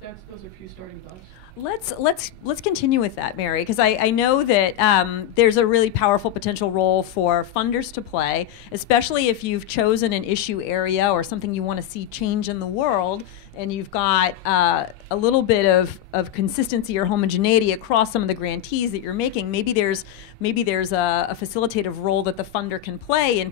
Those are a few starting thoughts. Let's continue with that, Mary, because I know that there's a really powerful potential role for funders to play, especially if you've chosen an issue area or something you want to see change in the world, and you've got a little bit of consistency or homogeneity across some of the grantees that you're making. Maybe there's a facilitative role that the funder can play in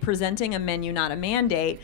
presenting a menu, not a mandate.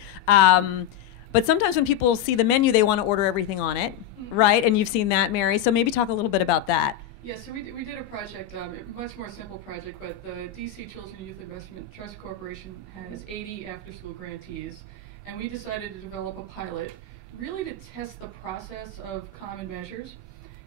But sometimes when people see the menu, they want to order everything on it, right? And you've seen that, Mary. So maybe talk a little bit about that. Yeah, so we did a project, a much more simple project, but the DC Children and Youth Investment Trust Corporation has 80 after-school grantees, and we decided to develop a pilot really to test the process of common measures.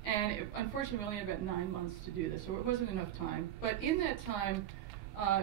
And unfortunately, we only had about 9 months to do this, so it wasn't enough time. But in that time,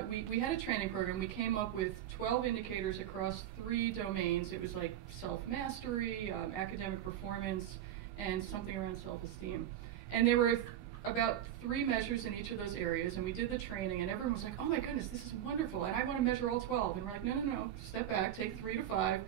we had a training program. We came up with 12 indicators across 3 domains. It was like self-mastery, academic performance, and something around self-esteem. And there were about 3 measures in each of those areas, and we did the training, and everyone was like, oh my goodness, this is wonderful, and I want to measure all 12. And we're like, no, step back, take 3 to 5.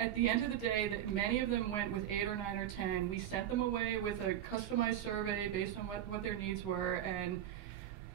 At the end of the day, many of them went with 8 or 9 or 10. We sent them away with a customized survey based on what their needs were, and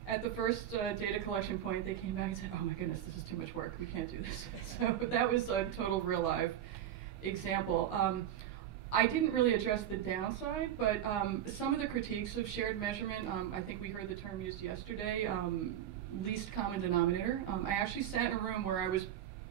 at the first data collection point, they came back and said, oh my goodness, this is too much work, we can't do this. So that was a total real live example. I didn't really address the downside, but some of the critiques of shared measurement, I think we heard the term used yesterday, least common denominator. I actually sat in a room where I was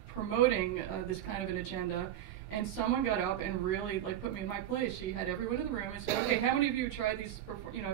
promoting this kind of an agenda, and someone got up and really put me in my place. She had everyone in the room and said, okay, how many of you tried these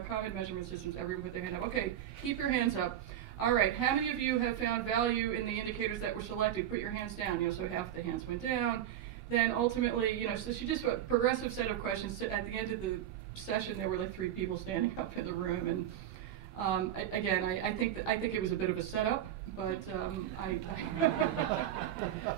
common measurement systems? Everyone put their hand up. Okay, keep your hands up. All right, how many of you have found value in the indicators that were selected? Put your hands down. So half the hands went down. Then ultimately, so she just a progressive set of questions. At the end of the session, there were 3 people standing up in the room, and I think it was a bit of a setup, but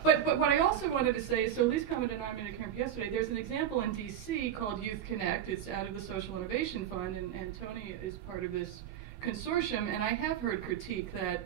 but what I also wanted to say is, so least common denominator came up yesterday. There's an example in DC called Youth Connect. It's out of the Social Innovation Fund, and Tony is part of this consortium, and I have heard critique that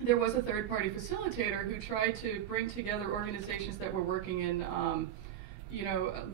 there was a third-party facilitator who tried to bring together organizations that were working in a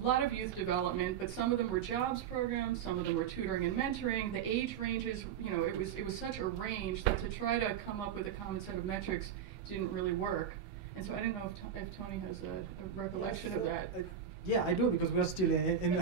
lot of youth development, but some of them were jobs programs, some of them were tutoring and mentoring. The age ranges, it was such a range that to try to come up with a common set of metrics didn't really work. And so I don't know if Tony has a recollection of that. Yeah, I do, because we are still in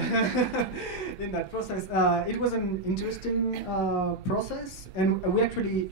in that process. It was an interesting process, and we actually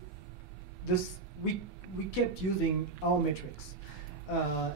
we kept using our metrics,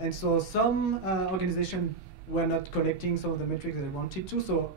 and so some organizations were not collecting some of the metrics that they wanted to, so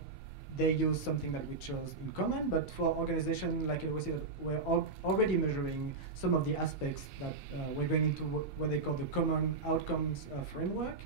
they use something that we chose in common. But for organizations like LOC that were already measuring some of the aspects that we're going into what they call the common outcomes framework,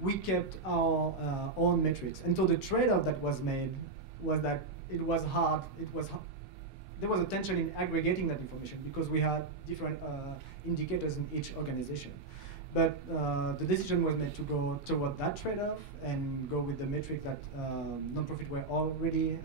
we kept our own metrics. And so the trade-off that was made was that it was hard. There was a tension in aggregating that information because we had different indicators in each organization. But the decision was made to go toward that trade-off and go with the metric that nonprofit were already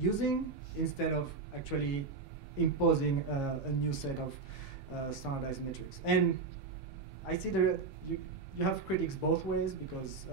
using instead of actually imposing a new set of standardized metrics. And I see you have critics both ways because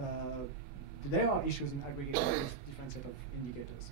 there are issues in aggregating these different set of indicators.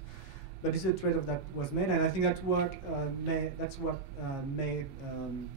But it's a trade-off that was made, and I think that's what made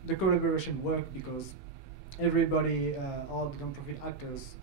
the collaboration work because everybody, all the nonprofit actors,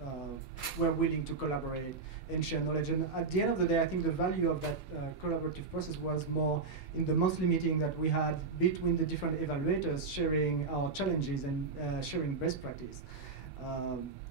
were willing to collaborate and share knowledge. And at the end of the day, I think the value of that collaborative process was more in the monthly meeting that we had between the different evaluators, sharing our challenges and sharing best practice,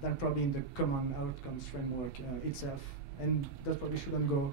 than probably in the common outcomes framework itself. And that probably shouldn't go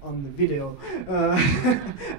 on the video,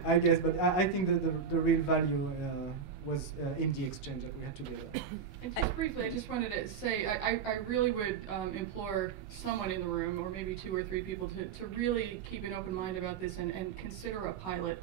I guess. But I think that the real value was in the exchange that we had together. And just briefly, I just wanted to say, I really would implore someone in the room, or maybe 2 or 3 people, to really keep an open mind about this and consider a pilot,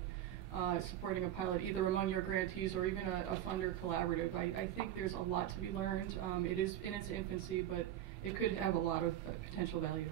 supporting a pilot, either among your grantees or even a funder collaborative. I think there's a lot to be learned. It is in its infancy, but it could have a lot of potential value.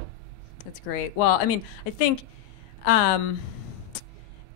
That's great. Well, I mean, I think,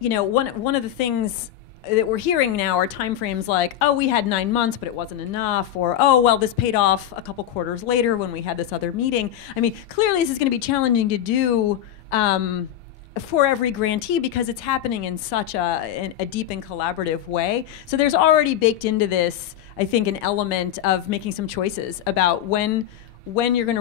you know, one of the things that we're hearing now are timeframes like, oh, we had 9 months, but it wasn't enough, or, oh, well, this paid off a couple quarters later when we had this other meeting. I mean, clearly this is going to be challenging to do for every grantee because it's happening in such a deep and collaborative way. So there's already baked into this, I think, an element of making some choices about when you're going to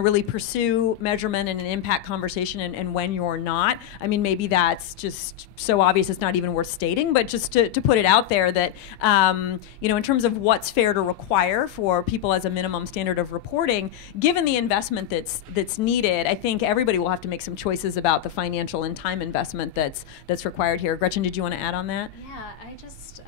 really pursue measurement and an impact conversation and when you're not. I mean, maybe that's just so obvious it's not even worth stating, but just to put it out there that, you know, in terms of what's fair to require for people as a minimum standard of reporting, given the investment that's needed, I think everybody will have to make some choices about the financial and time investment that's required here. Gretchen, did you want to add on that? Yeah, I just,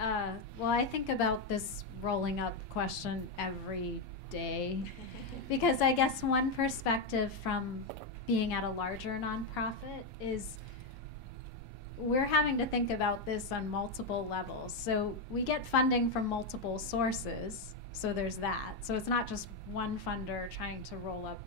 well, I think about this rolling up question every day. Because I guess one perspective from being at a larger nonprofit is we're having to think about this on multiple levels. So we get funding from multiple sources, so there's that. So it's not just one funder trying to roll up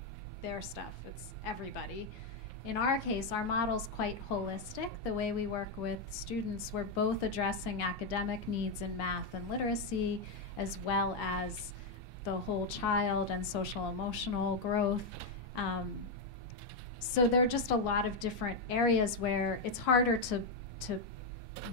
their stuff, it's everybody. In our case, our model's quite holistic. The way we work with students, we're both addressing academic needs in math and literacy, as well as the whole child and social emotional growth. So there are just a lot of different areas where it's harder to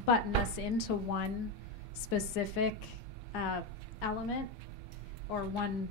button us into one specific element or one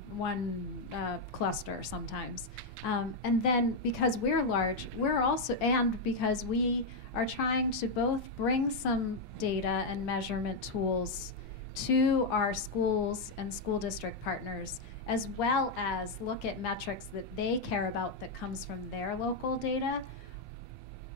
cluster sometimes. And then because we're large, we're also, and because we are trying to both bring some data and measurement tools to our schools and school district partners, as well as look at metrics that they care about that comes from their local data,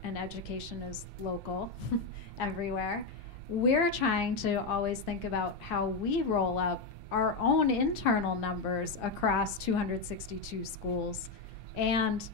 and education is local everywhere. We're trying to always think about how we roll up our own internal numbers across 262 schools, and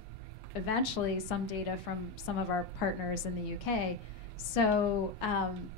eventually some data from some of our partners in the UK. So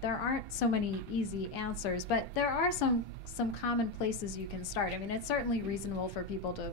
there aren't so many easy answers, but there are some common places you can start. I mean, it's certainly reasonable for people to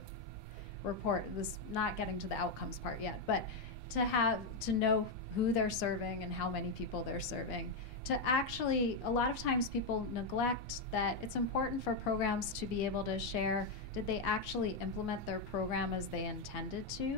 report this, not getting to the outcomes part yet, but to know who they're serving and how many people they're serving. To actually, a lot of times people neglect that it's important for programs to be able to share, did they actually implement their program as they intended to?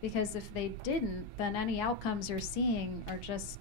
Because if they didn't, then any outcomes you're seeing are just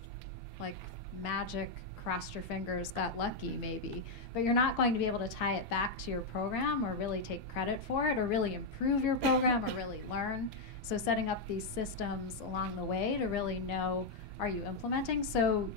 like magic, crossed your fingers, got lucky maybe. But you're not going to be able to tie it back to your program or really take credit for it or really improve your program or really learn. So setting up these systems along the way to really know, are you implementing? So,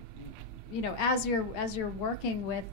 you know, as you're working with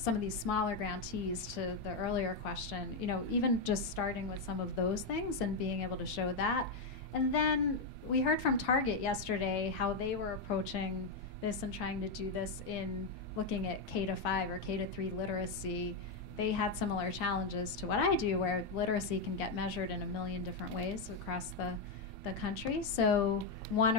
some of these smaller grantees, to the earlier question, even just starting with some of those things and being able to show that. And then we heard from Target yesterday how they were approaching this and trying to do this in looking at K-5 or K-3 literacy. They had similar challenges to what I do, where literacy can get measured in a million different ways across the country. So one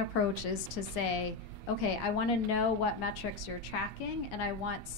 approach is to say, okay, I want to know what metrics you're tracking, and I want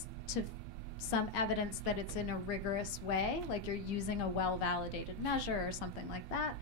some evidence that it's in a rigorous way, like you're using a well-validated measure or something like that.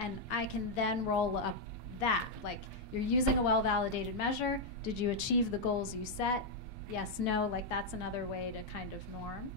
And I can then roll up that, like, you're using a well-validated measure. Did you achieve the goals you set? Yes, no, like that's another way to kind of norm.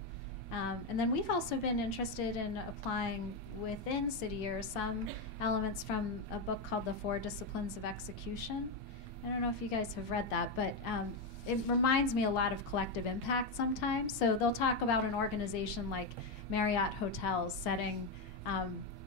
And then we've also been interested in applying within city years some elements from a book called The 4 Disciplines of Execution. I don't know if you guys have read that, but it reminds me a lot of collective impact sometimes. So they'll talk about an organization like Marriott Hotels setting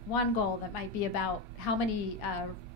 one goal that might be about how many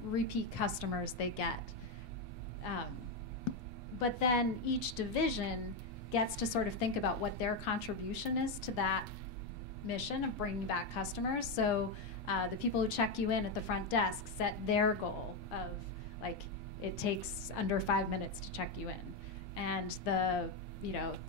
repeat customers they get. But then each division gets to sort of think about what their contribution is to that mission of bringing back customers. So the people who check you in at the front desk set their goal of, like, it takes under 5 minutes to check you in. And the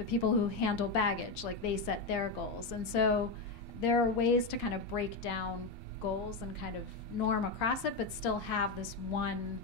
people who handle baggage, like, they set their goals. And so there are ways to kind of break down goals and kind of norm across it, but still have this one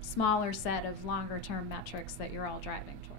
smaller set of longer term metrics that you're all driving toward.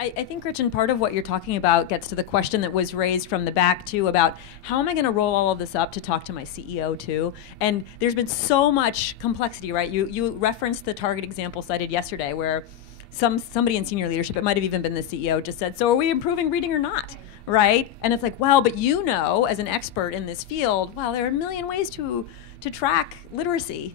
I think, Gretchen, part of what you're talking about gets to the question that was raised from the back, too, about how am I going to roll all of this up to talk to my CEO, too? And there's been so much complexity, right? You referenced the Target example cited yesterday where somebody in senior leadership, it might have even been the CEO, just said, so are we improving reading or not, right? And it's like, well, but as an expert in this field, well, there are a million ways to track literacy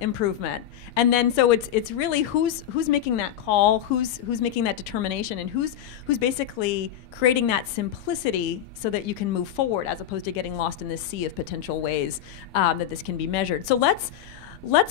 improvement. And then so it's really who's making that call, who's making that determination, and who's basically creating that simplicity so that you can move forward as opposed to getting lost in this sea of potential ways that this can be measured. So let's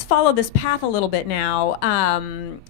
follow this path a little bit now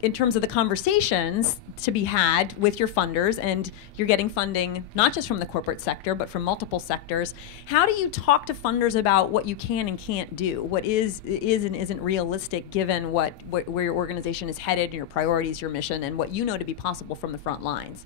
in terms of the conversations to be had with your funders, and you're getting funding not just from the corporate sector, but from multiple sectors. How do you talk to funders about what you can and can't do, what is and isn't realistic given where your organization is headed, your priorities, your mission, and what you know to be possible from the front lines?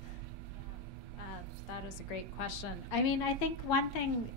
That is a great question. I mean, I think one thing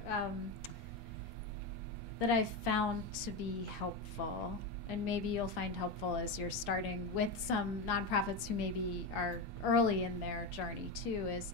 that I've found to be helpful, and maybe you'll find helpful as you're starting with some nonprofits who maybe are early in their journey too, is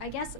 I guess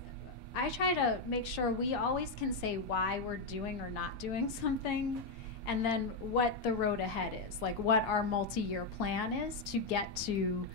I try to make sure we always can say why we're doing or not doing something, and then what the road ahead is, like what our multi-year plan is to get to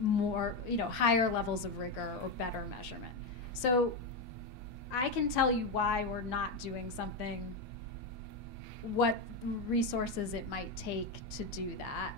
more, higher levels of rigor or better measurement. So I can tell you why we're not doing something, what resources it might take to do that,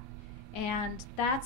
and I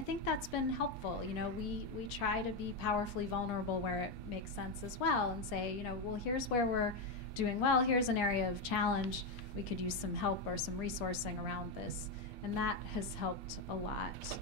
think that's been helpful. We try to be powerfully vulnerable where it makes sense as well, and say, well, here's where we're doing well. Here's an area of challenge. We could use some help or some resourcing around this, and that has helped a lot.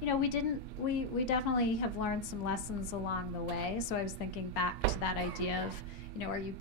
We definitely have learned some lessons along the way. So I was thinking back to that idea of, are you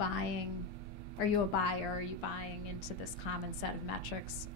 a buyer? Are you buying into this common set of metrics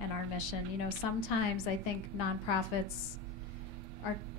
and our mission? Sometimes I think nonprofits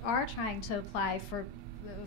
are trying to apply for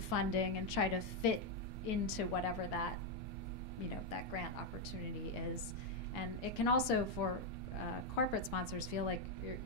funding and try to fit into whatever that, that grant opportunity is. And it can also, for corporate sponsors, feel like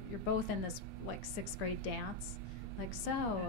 you're both in this like 6th grade dance. Like, so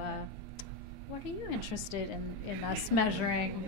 what are you interested in us measuring?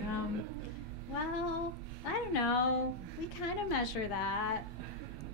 Well, I don't know. We kind of measure that.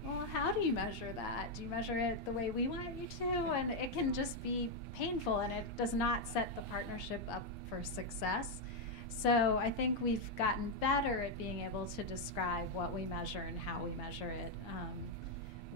Well, how do you measure that? Do you measure it the way we want you to? And it can just be painful, and it does not set the partnership up for success. So I think we've gotten better at being able to describe what we measure and how we measure it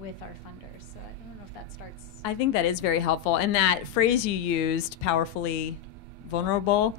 with our funders. So I don't know if that starts. I think that is very helpful. And that phrase you used, powerfully vulnerable,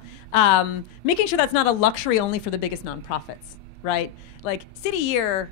making sure that's not a luxury only for the biggest nonprofits, right? Like City Year,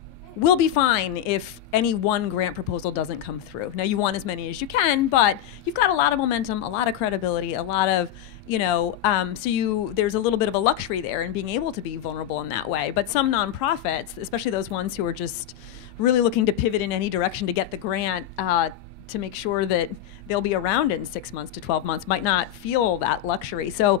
we'll be fine if any one grant proposal doesn't come through. Now, you want as many as you can, but you've got a lot of momentum, a lot of credibility, a lot of, there's a little bit of a luxury there in being able to be vulnerable in that way. But some nonprofits, especially those ones who are just really looking to pivot in any direction to get the grant, to make sure that they'll be around in 6 months to 12 months, might not feel that luxury. So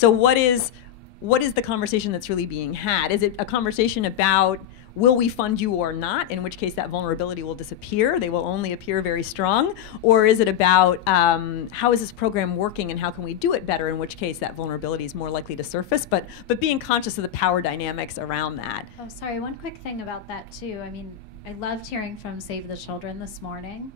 what is the conversation that's really being had? Is it a conversation about, will we fund you or not, in which case that vulnerability will disappear, they will only appear very strong? Or is it about how is this program working and how can we do it better, in which case that vulnerability is more likely to surface, but being conscious of the power dynamics around that? Oh, sorry, one quick thing about that too. I mean, I loved hearing from Save the Children this morning.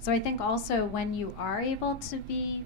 So I think also when you are able to be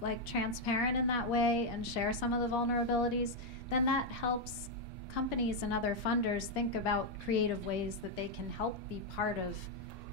like transparent in that way and share some of the vulnerabilities, then that helps companies and other funders think about creative ways that they can help be part of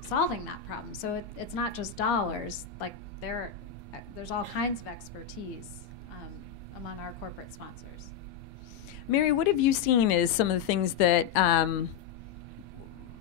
solving that problem. So it's not just dollars, like there's all kinds of expertise among our corporate sponsors. Mary, what have you seen as some of the things that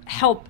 help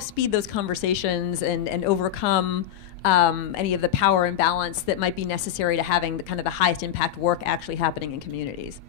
speed those conversations and overcome any of the power imbalance that might be necessary to having the kind of the highest impact work actually happening in communities?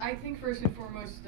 I think first and foremost,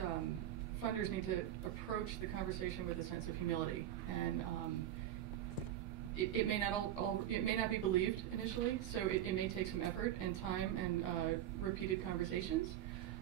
funders need to approach the conversation with a sense of humility, and it may not be believed initially, so it may take some effort and time and repeated conversations.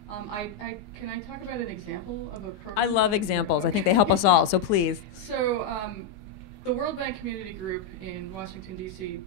Can I talk about an example of a program? I love examples. I think they help us all, so please. So the World Bank Community Group in Washington, D.C.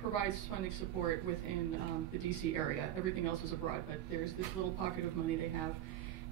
provides funding support within the D.C. area. Everything else is abroad, but there's this little pocket of money they have.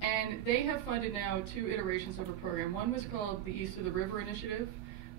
And they have funded now 2 iterations of a program. One was called the East of the River Initiative,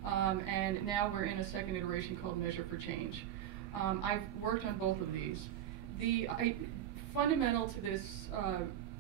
and now we're in a second iteration called Measure for Change. I've worked on both of these. Fundamental to this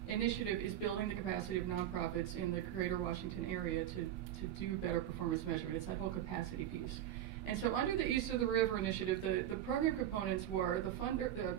initiative is building the capacity of nonprofits in the greater Washington area to do better performance measurement. It's that whole capacity piece. And so under the East of the River Initiative, the program components were the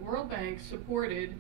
World Bank supported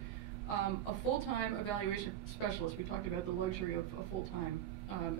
a full-time evaluation specialist. We talked about the luxury of a full-time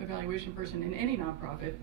evaluation person in any nonprofit.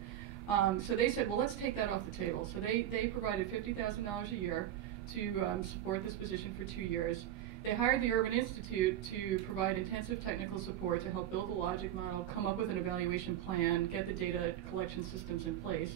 So they said, well, let's take that off the table. So they provided $50,000 a year to support this position for 2 years. They hired the Urban Institute to provide intensive technical support to help build the logic model, come up with an evaluation plan, get the data collection systems in place.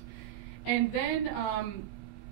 And then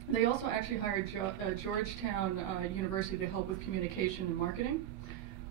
they also actually hired Georgetown University to help with communication and marketing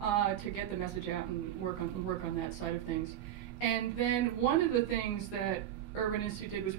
to get the message out and work on that side of things. And then one of the things that Urban Institute did was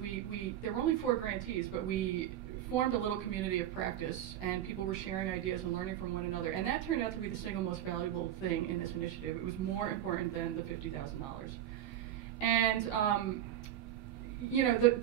there were only 4 grantees, but we formed a little community of practice, and people were sharing ideas and learning from one another. And that turned out to be the single most valuable thing in this initiative. It was more important than the $50,000. And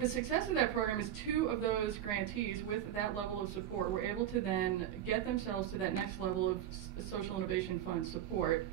the success of that program is 2 of those grantees with that level of support were able to then get themselves to that next level of social innovation fund support.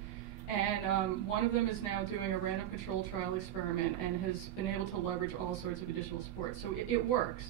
And one of them is now doing a random control trial experiment and has been able to leverage all sorts of additional support. So it works.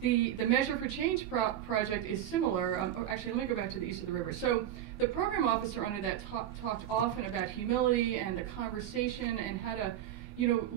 The Measure for Change project is similar. Actually, let me go back to the East of the River. So the program officer under that talked often about humility and the conversation and how to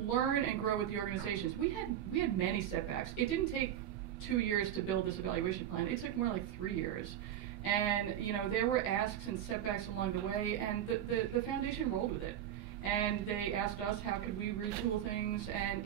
learn and grow with the organizations. We had many setbacks. It didn't take 2 years to build this evaluation plan. It took more like 3 years. And there were asks and setbacks along the way, and the foundation rolled with it. And they asked us how could we retool things, and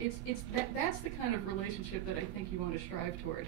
that's the kind of relationship that I think you want to strive toward.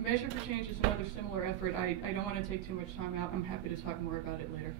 Measure for Change is another similar effort. I don't want to take too much time out. I'm happy to talk more about it later.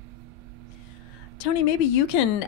Tony, maybe you can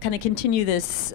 kind of continue this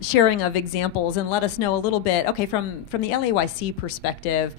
sharing of examples and let us know a little bit, okay, from the LAYC perspective,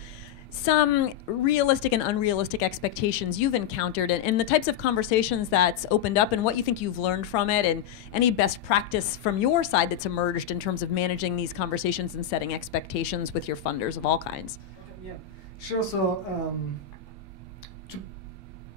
some realistic and unrealistic expectations you've encountered and the types of conversations that's opened up and what you think you've learned from it, and any best practice from your side that's emerged in terms of managing these conversations and setting expectations with your funders of all kinds. Yeah, sure. So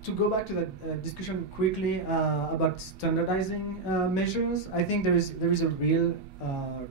to go back to the discussion quickly about standardizing measures, I think there is a real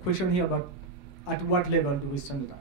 question here about at what level do we standardize.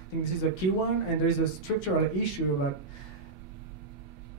I think this is a key one, and there is a structural issue about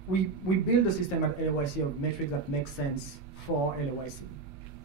we build a system at LAYC of metrics that make sense for LAYC.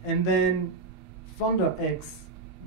And then funder X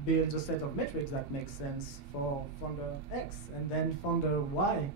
builds a set of metrics that makes sense for funder X, and then funder Y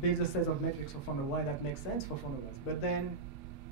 builds a set of metrics for funder Y that makes sense for funder Y. But then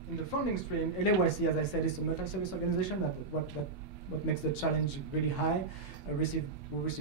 in the funding stream, LAYC, as I said, is a multi-service organization. What makes the challenge really high. We receive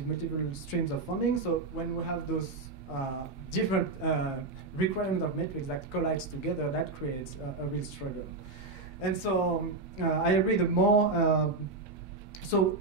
multiple streams of funding. So when we have those different requirements of metrics that collides together, that creates a real struggle. And so I agree. The more so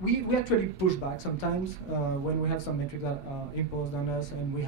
we actually push back sometimes when we have some metrics that are imposed on us, and we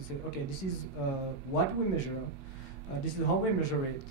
say, okay, this is what we measure. This is how we measure it,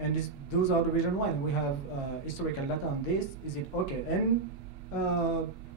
and those are the reasons why. And we have historical data on this. Is it okay? And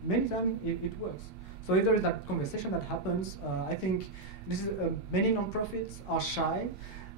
many times it works. So if there is that conversation that happens, I think this is many nonprofits are shy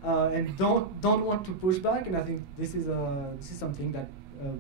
and don't want to push back. And I think this is something that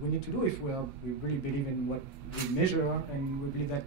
we need to do if we really believe in what we measure, and we believe that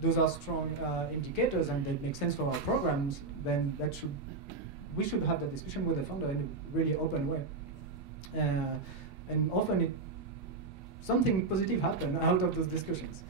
those are strong indicators and they make sense for our programs. Then we should have that discussion with the funder in a really open way. And often something positive happens out of those discussions.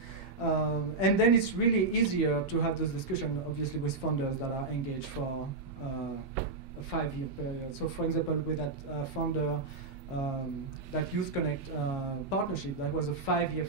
And then it's really easier to have those discussions, obviously, with funders that are engaged for a 5-year period. So for example, with that funder, that Youth Connect partnership, that was a 5-year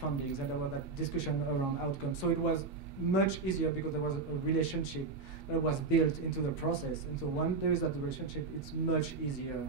funding, and there was that discussion around outcomes. So it was much easier because there was a relationship that was built into the process. And so when there is that relationship, it's much easier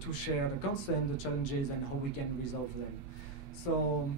to share the concern, the challenges, and how we can resolve them. So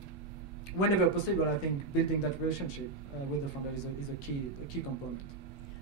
whenever possible, I think building that relationship with the funder is a key component.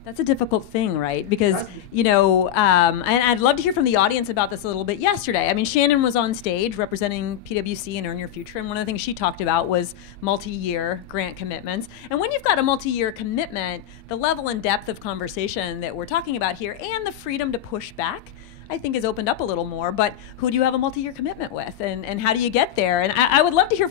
That's a difficult thing, right? Because, you know, and I'd love to hear from the audience about this a little bit yesterday. I mean, Shannon was on stage representing PwC and Earn Your Future, and one of the things she talked about was multi-year grant commitments. And when you've got a multi-year commitment, the level and depth of conversation that we're talking about here and the freedom to push back, I think, has opened up a little more. But who do you have a multi-year commitment with, and how do you get there? And I would love to hear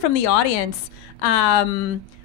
from the audience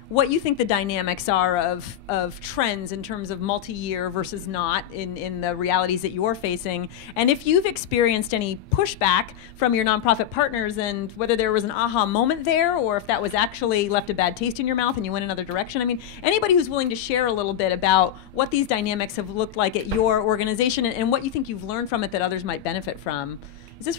what you think the dynamics are of trends in terms of multi-year versus not in the realities that you're facing. And if you've experienced any pushback from your nonprofit partners, and whether there was an aha moment there, or if that was actually left a bad taste in your mouth and you went another direction. I mean, anybody who's willing to share a little bit about what these dynamics have looked like at your organization and what you think you've learned from it that others might benefit from. Is this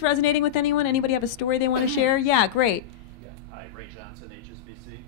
resonating with anyone? Anybody have a story they want to share? Yeah, great. Yeah. Hi, Ray Johnson, HSBC.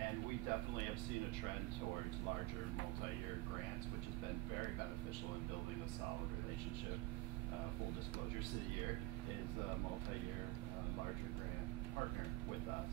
And we definitely have seen a trend towards larger multi-year grants, which has been very beneficial in building a solid relationship. Full disclosure, City Year is a multi-year larger grant partner with us.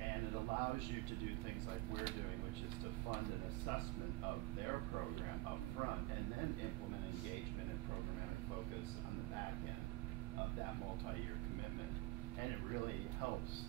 And it allows you to do things like we're doing, which is to fund an assessment of their program up front and then implement engagement and programmatic focus on the back end of that multi-year commitment. And it really helps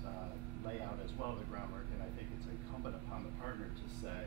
lay out as well the groundwork, and I think it's incumbent upon the partner to say,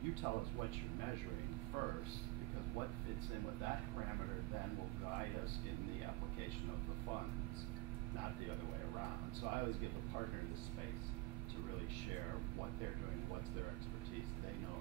you tell us what you're measuring first, because what fits in with that parameter then will guide us in the application of the funds, not the other way around. So I always give the partner the space to really share what they're doing, what's their expertise. They know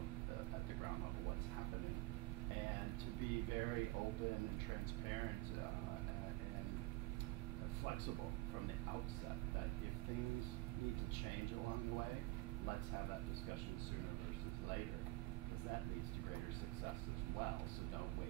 at the ground level what's happening, and to be very open and transparent and flexible from the outset, that if things need to change along the way, let's have that discussion sooner versus later, because that leads to greater success as well. So don't wait.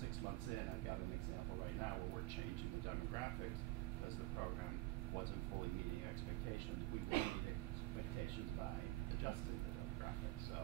6 months in, I've got an example right now where we're changing the demographics because the program wasn't fully meeting expectations. We will meet expectations by adjusting the demographics. So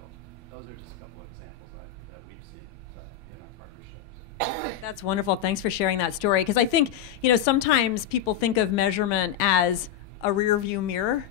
those are just a couple of examples that we've seen in our partnerships. That's wonderful. Thanks for sharing that story. Because I think, sometimes people think of measurement as a rear view mirror,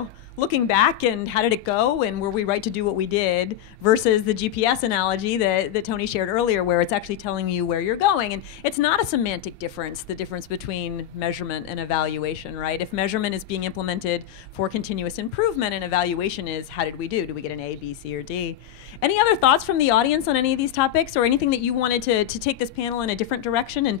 looking back and how did it go and were we right to do what we did, versus the GPS analogy that Tony shared earlier, where it's actually telling you where you're going. And it's not a semantic difference, the difference between measurement and evaluation, right? If measurement is being implemented for continuous improvement and evaluation is how did we do? Do we get an A, B, C, or D? Any other thoughts from the audience on any of these topics, or anything that you wanted to take this panel in a different direction? And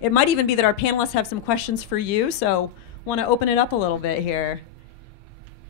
it might even be that our panelists have some questions for you, so want to open it up a little bit here.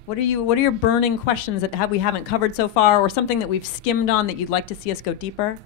What are your burning questions that we haven't covered so far, or something that we've skimmed on that you'd like to see us go deeper?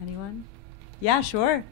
Anyone? Yeah, sure.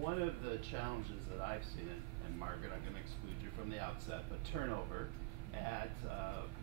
One one of the challenges that I've seen, and Margaret, I'm going to exclude you from the outset, but turnover at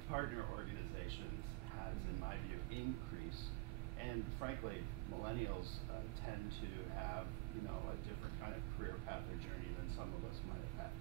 partner organizations has, in my view, increased. And frankly, millennials tend to have, a different kind of career path or journey than some of us might have had.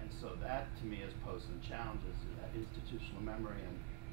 And so that, to me, has posed some challenges. That institutional memory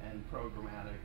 and programmatic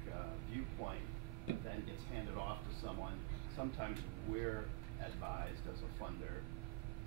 viewpoint then gets handed off to someone. Sometimes we're advised as a funder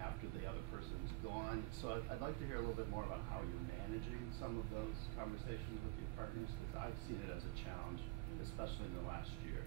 after the other person's gone. So I'd like to hear a little bit more about how you're managing some of those conversations with your partners, because I've seen it as a challenge, especially in the last year.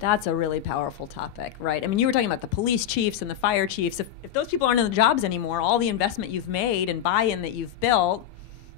That's a really powerful topic, right? I mean, you were talking about the police chiefs and the fire chiefs. If those people aren't in the jobs anymore, all the investment you've made and buy-in that you've built,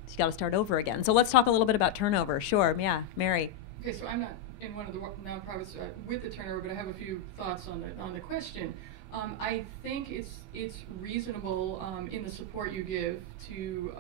you got to start over again. So let's talk a little bit about turnover. Sure, yeah, Mary. Okay, so I'm not in one of the nonprofits with the turnover, but I have a few thoughts on the question. I think it's reasonable in the support you give to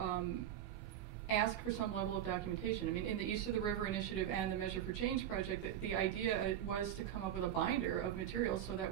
ask for some level of documentation. I mean, in the East of the River Initiative and the Measure for Change project, the idea was to come up with a binder of materials so that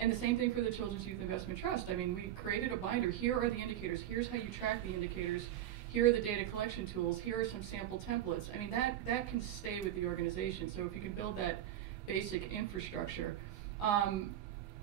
and the same thing for the Children's Youth Investment Trust. I mean, we created a binder. Here are the indicators. Here's how you track the indicators. Here are the data collection tools. Here are some sample templates. I mean, that can stay with the organization. So if you can build that basic infrastructure.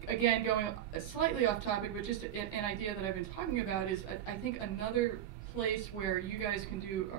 Again, going slightly off topic, but just an idea that I've been talking about is I think another place where you guys can do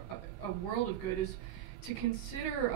a world of good is to consider,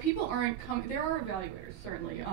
people aren't coming, there are evaluators, certainly,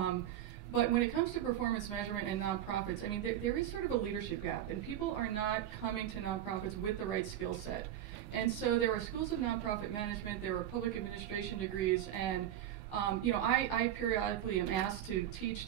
but when it comes to performance measurement and nonprofits, I mean, there is sort of a leadership gap, and people are not coming to nonprofits with the right skill set. And so there are schools of nonprofit management, there are public administration degrees, and I periodically am asked to teach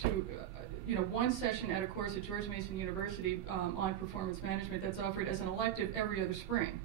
one session at a course at George Mason University on performance management that's offered as an elective every other spring.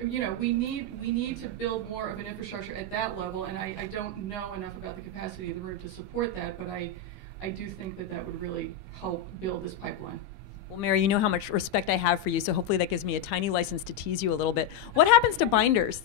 We need to build more of an infrastructure at that level, and I don't know enough about the capacity of the room to support that, but I do think that would really help build this pipeline. Well, Mary, you know how much respect I have for you, so hopefully that gives me a tiny license to tease you a little bit. What happens to binders?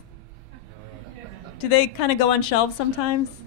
Do they kind of go on shelves sometimes?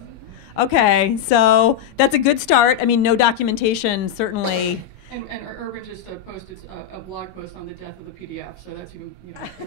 Okay, so that's a good start. I mean, no documentation, certainly. And Urban just posted a blog post on the death of the PDF, so that's even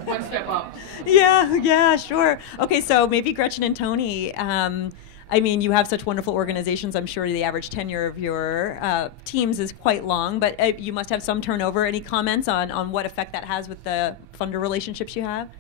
one step up. Yeah, sure. Okay, so maybe Gretchen and Tony, I mean, you have such wonderful organizations. I'm sure the average tenure of your teams is quite long, but you must have some turnover. Any comments on what effect that has with the funder relationships you have?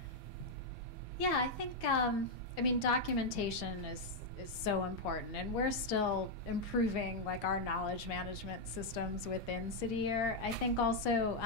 Yeah, I think, documentation is so important, and we're still improving our knowledge management systems within City Year. I think also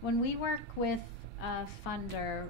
when we work with a funder,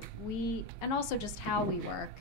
and also just how we work,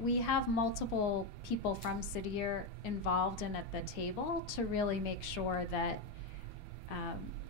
we have multiple people from City Year involved in at the table to really make sure that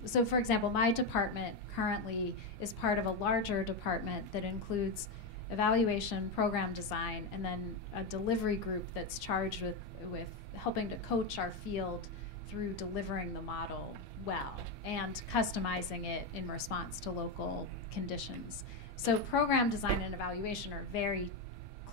so for example, my department currently is part of a larger department that includes evaluation, program design, and then a delivery group that's charged with helping to coach our field through delivering the model well and customizing it in response to local conditions. So program design and evaluation are very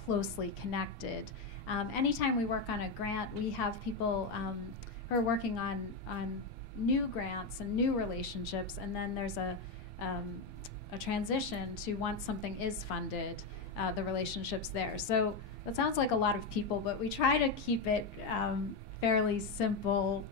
closely connected. Anytime we work on a grant, we have people who are working on new grants and new relationships, and then there's a transition to once something is funded, the relationships there. So that sounds like a lot of people, but we try to keep it fairly simple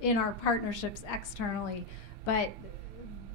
in our partnerships externally. But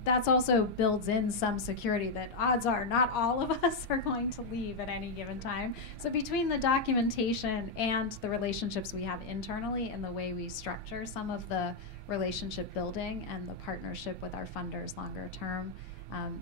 that's also builds in some security that odds are not all of us are going to leave at any given time. So between the documentation and the relationships we have internally and the way we structure some of the relationship building and the partnership with our funders longer term,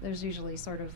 there's usually sort of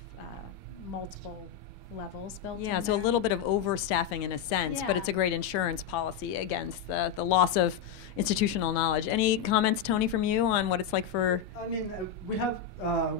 multiple levels built in. Yeah, so a little bit of overstaffing in a sense, but it's a great insurance policy against the loss of institutional knowledge. Any comments, Tony, from you on what it's like for? I mean, we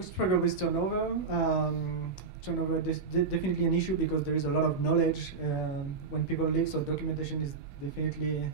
struggle with turnover. Turnover is definitely an issue because there is a lot of knowledge when people leave, so documentation is definitely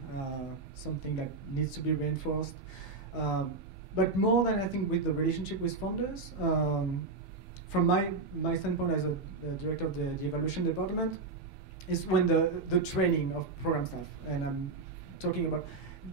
something that needs to be reinforced. But more than I think with the relationship with funders, from my standpoint as a director of the evaluation department, is when the training of program staff, and I'm talking about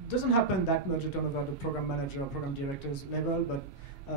doesn't happen that much turnover at the program manager or program director's level, but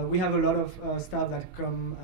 we have a lot of staff that come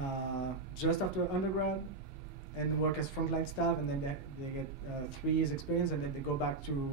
just after undergrad and work as frontline staff, and then they get 3 years experience, and then they go back to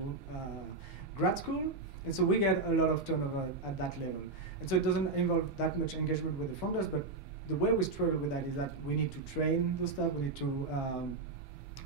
grad school. And so we get a lot of turnover at that level. And so it doesn't involve that much engagement with the founders, but the way we struggle with that is that we need to train the staff, we need to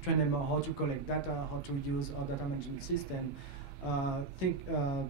train them on how to collect data, how to use our data management system,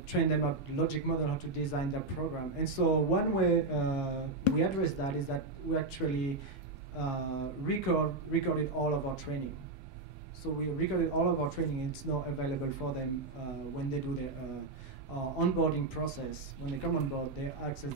train them on logic model, how to design their program. And so one way we address that is that we actually recorded all of our training. So we recorded all of our training, and it's now available for them when they do their onboarding process. When they come on board, they access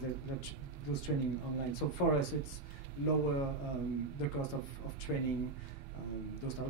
those training online. So for us, it's lower the cost of training those stuff.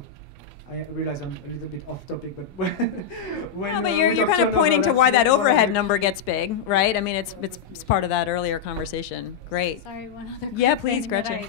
I realize I'm a little bit off topic, but no, but you're kind of pointing to why that overhead number gets big, right? I mean, it's part of that earlier conversation. Great. Sorry, one other Yeah, quick please, thing Gretchen.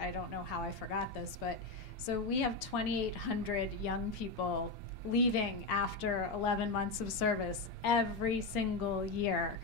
I don't know how I forgot this, but so we have 2,800 young people leaving after 11 months of service every single year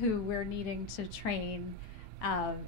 who we're needing to train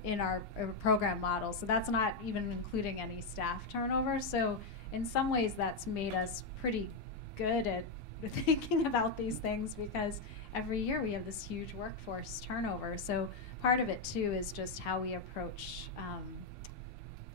in our program model. So that's not even including any staff turnover. So in some ways that's made us pretty good at thinking about these things, because every year we have this huge workforce turnover. So part of it too is just how we approach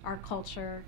our culture,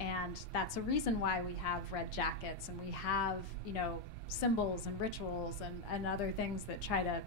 and that's a reason why we have red jackets and we have, you know, symbols and rituals and other things that try to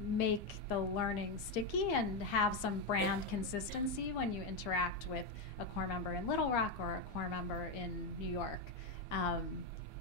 make the learning sticky and have some brand consistency when you interact with a core member in Little Rock or a core member in New York.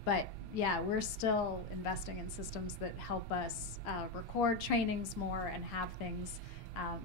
But yeah, we're still investing in systems that help us record trainings more and have things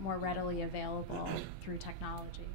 more readily available through technology.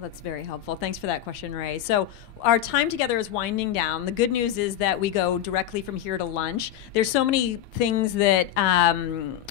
That's very helpful. Thanks for that question, Ray. So our time together is winding down. The good news is that we go directly from here to lunch. There's so many things that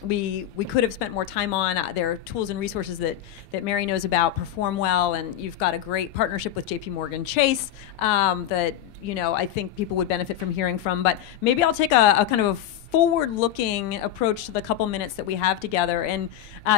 we could have spent more time on. There are tools and resources that Mary knows about, Perform Well, and you've got a great partnership with JP Morgan Chase that, you know, I think people would benefit from hearing from. But maybe I'll take a kind of a forward-looking approach to the couple minutes that we have together and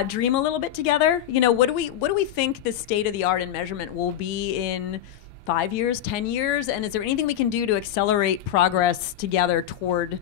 dream a little bit together. You know, what do we think the state of the art in measurement will be in 5 years, 10 years? And is there anything we can do to accelerate progress together toward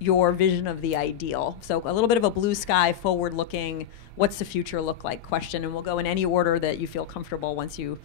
your vision of the ideal? So a little bit of a blue sky, forward-looking, what's the future look like question, and we'll go in any order that you feel comfortable once you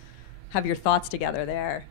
have your thoughts together there.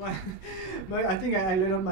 I think I laid out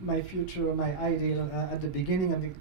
my future, my ideal at the beginning. I think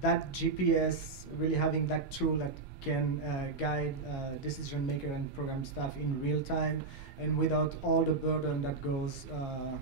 that GPS, really having that tool that can guide decision maker and program staff in real time, and without all the burden that goes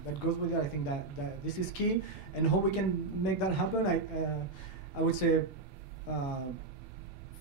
with it. I think that this is key. And how we can make that happen, I would say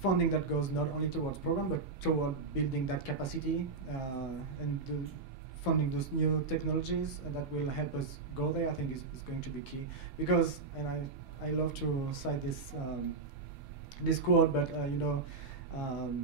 funding that goes not only towards program but toward building that capacity and funding those new technologies, and that will help us go there. I think is going to be key, because, and I love to cite this this quote, but you know,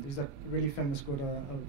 there's that really famous quote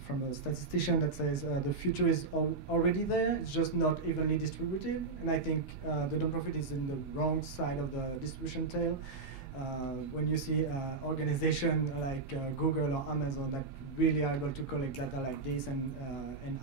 from a statistician that says the future is already there, it's just not evenly distributed. And I think the nonprofit is in the wrong side of the distribution tail. When you see organizations like Google or Amazon that really are able to collect data like this and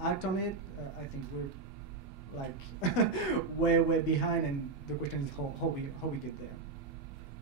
act on it, I think we're like way behind, and the question is how we get there.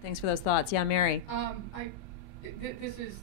Thanks for those thoughts. Yeah, Mary. This is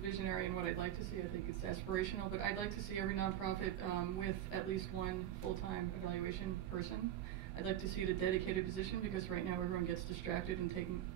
visionary and what I'd like to see. I think it's aspirational, but I'd like to see every nonprofit with at least one full-time evaluation person. I'd like to see it a dedicated position, because right now everyone gets distracted and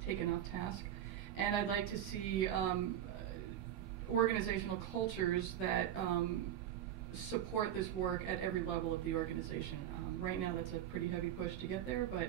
taken off task. And I'd like to see organizational cultures that support this work at every level of the organization. Right now that's a pretty heavy push to get there, but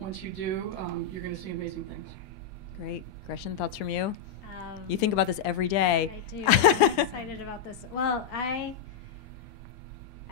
once you do, you're going to see amazing things. Great. Gretchen, thoughts from you? You think about this every day. I do. I'm excited about this. Well, I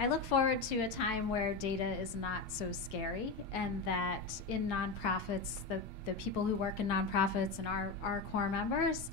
look forward to a time where data is not so scary, and that in nonprofits, the people who work in nonprofits and our core members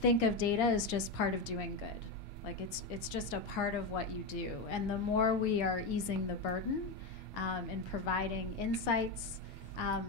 think of data as just part of doing good. Like it's just a part of what you do. And the more we are easing the burden in providing insights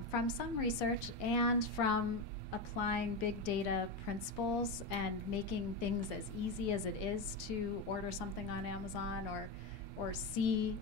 from some research and from applying big data principles and making things as easy as it is to order something on Amazon or see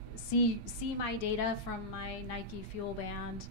my data from my Nike Fuel Band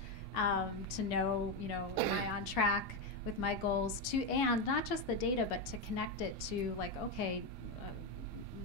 to know, am I on track with my goals, and not just the data, but to connect it to like, okay,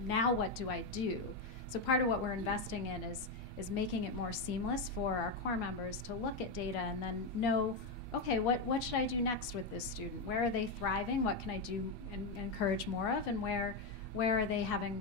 now what do I do? So part of what we're investing in is making it more seamless for our core members to look at data and then know, okay, what should I do next with this student? Where are they thriving? What can I do and encourage more of? And where are they having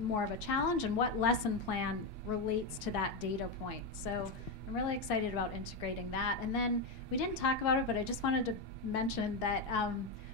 more of a challenge? And what lesson plan relates to that data point? So I'm really excited about integrating that. And then we didn't talk about it, but I just wanted to mention that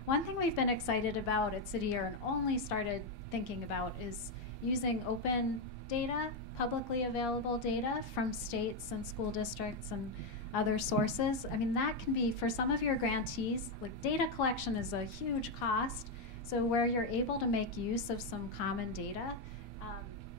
one thing we've been excited about at City Year and only started thinking about is using open data, publicly available data from states and school districts and other sources. I mean, that can be, for some of your grantees, like data collection is a huge cost. So where you're able to make use of some common data,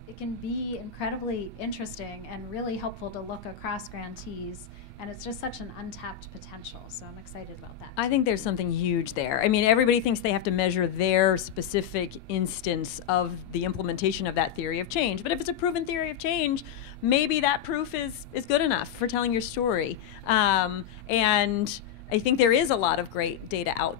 it can be incredibly interesting and really helpful to look across grantees. And it's just such an untapped potential. So I'm excited about that. I think there's something huge there. I mean, everybody thinks they have to measure their specific instance of the implementation of that theory of change. But if it's a proven theory of change, maybe that proof is good enough for telling your story. And I think there is a lot of great data out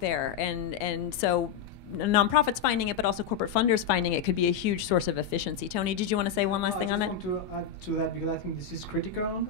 there. And so nonprofits finding it, but also corporate funders finding it could be a huge source of efficiency. Tony, did you want to say one last thing on that? I just want to add to that because I think this is critical,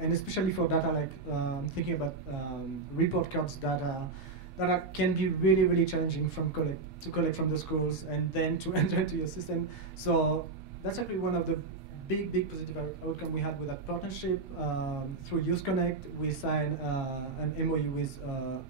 and especially for data like thinking about report cards data can be really, really challenging to collect from the schools and then to enter into your system. So that's actually one of the big positive outcome we had with that partnership. Through Youth Connect, we signed an MOU with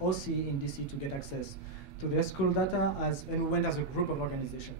OC in DC to get access to their school data, and we went as a group of organizations.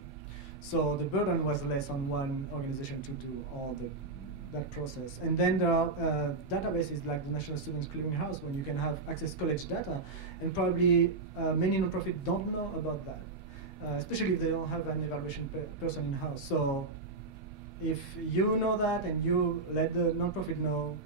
So the burden was less on one organization to do all that process. And then there are databases like the National Students Clearinghouse, when you can have access to college data, and probably many nonprofits don't know about that, especially if they don't have an evaluation person in-house. So if you know that and you let the nonprofit know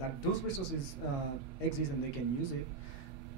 that those resources exist and they can use it,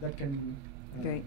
that can Great.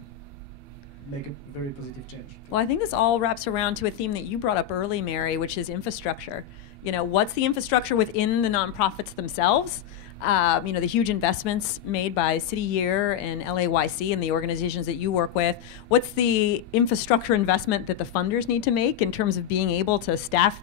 Make a very positive change. Well, I think this all wraps around to a theme that you brought up early, Mary, which is infrastructure. What's the infrastructure within the nonprofits themselves? The huge investments made by City Year and LAYC and the organizations that you work with. What's the infrastructure investment that the funders need to make in terms of being able to staff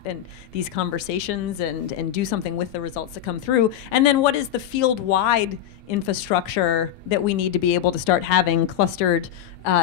these conversations and do something with the results that come through? And then what is the field-wide infrastructure that we need to be able to start having clustered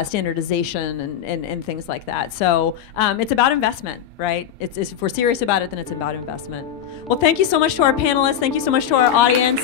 standardization and things like that? So it's about investment, right? If we're serious about it, then it's about investment. Well, thank you so much to our panelists. Thank you so much to our audience.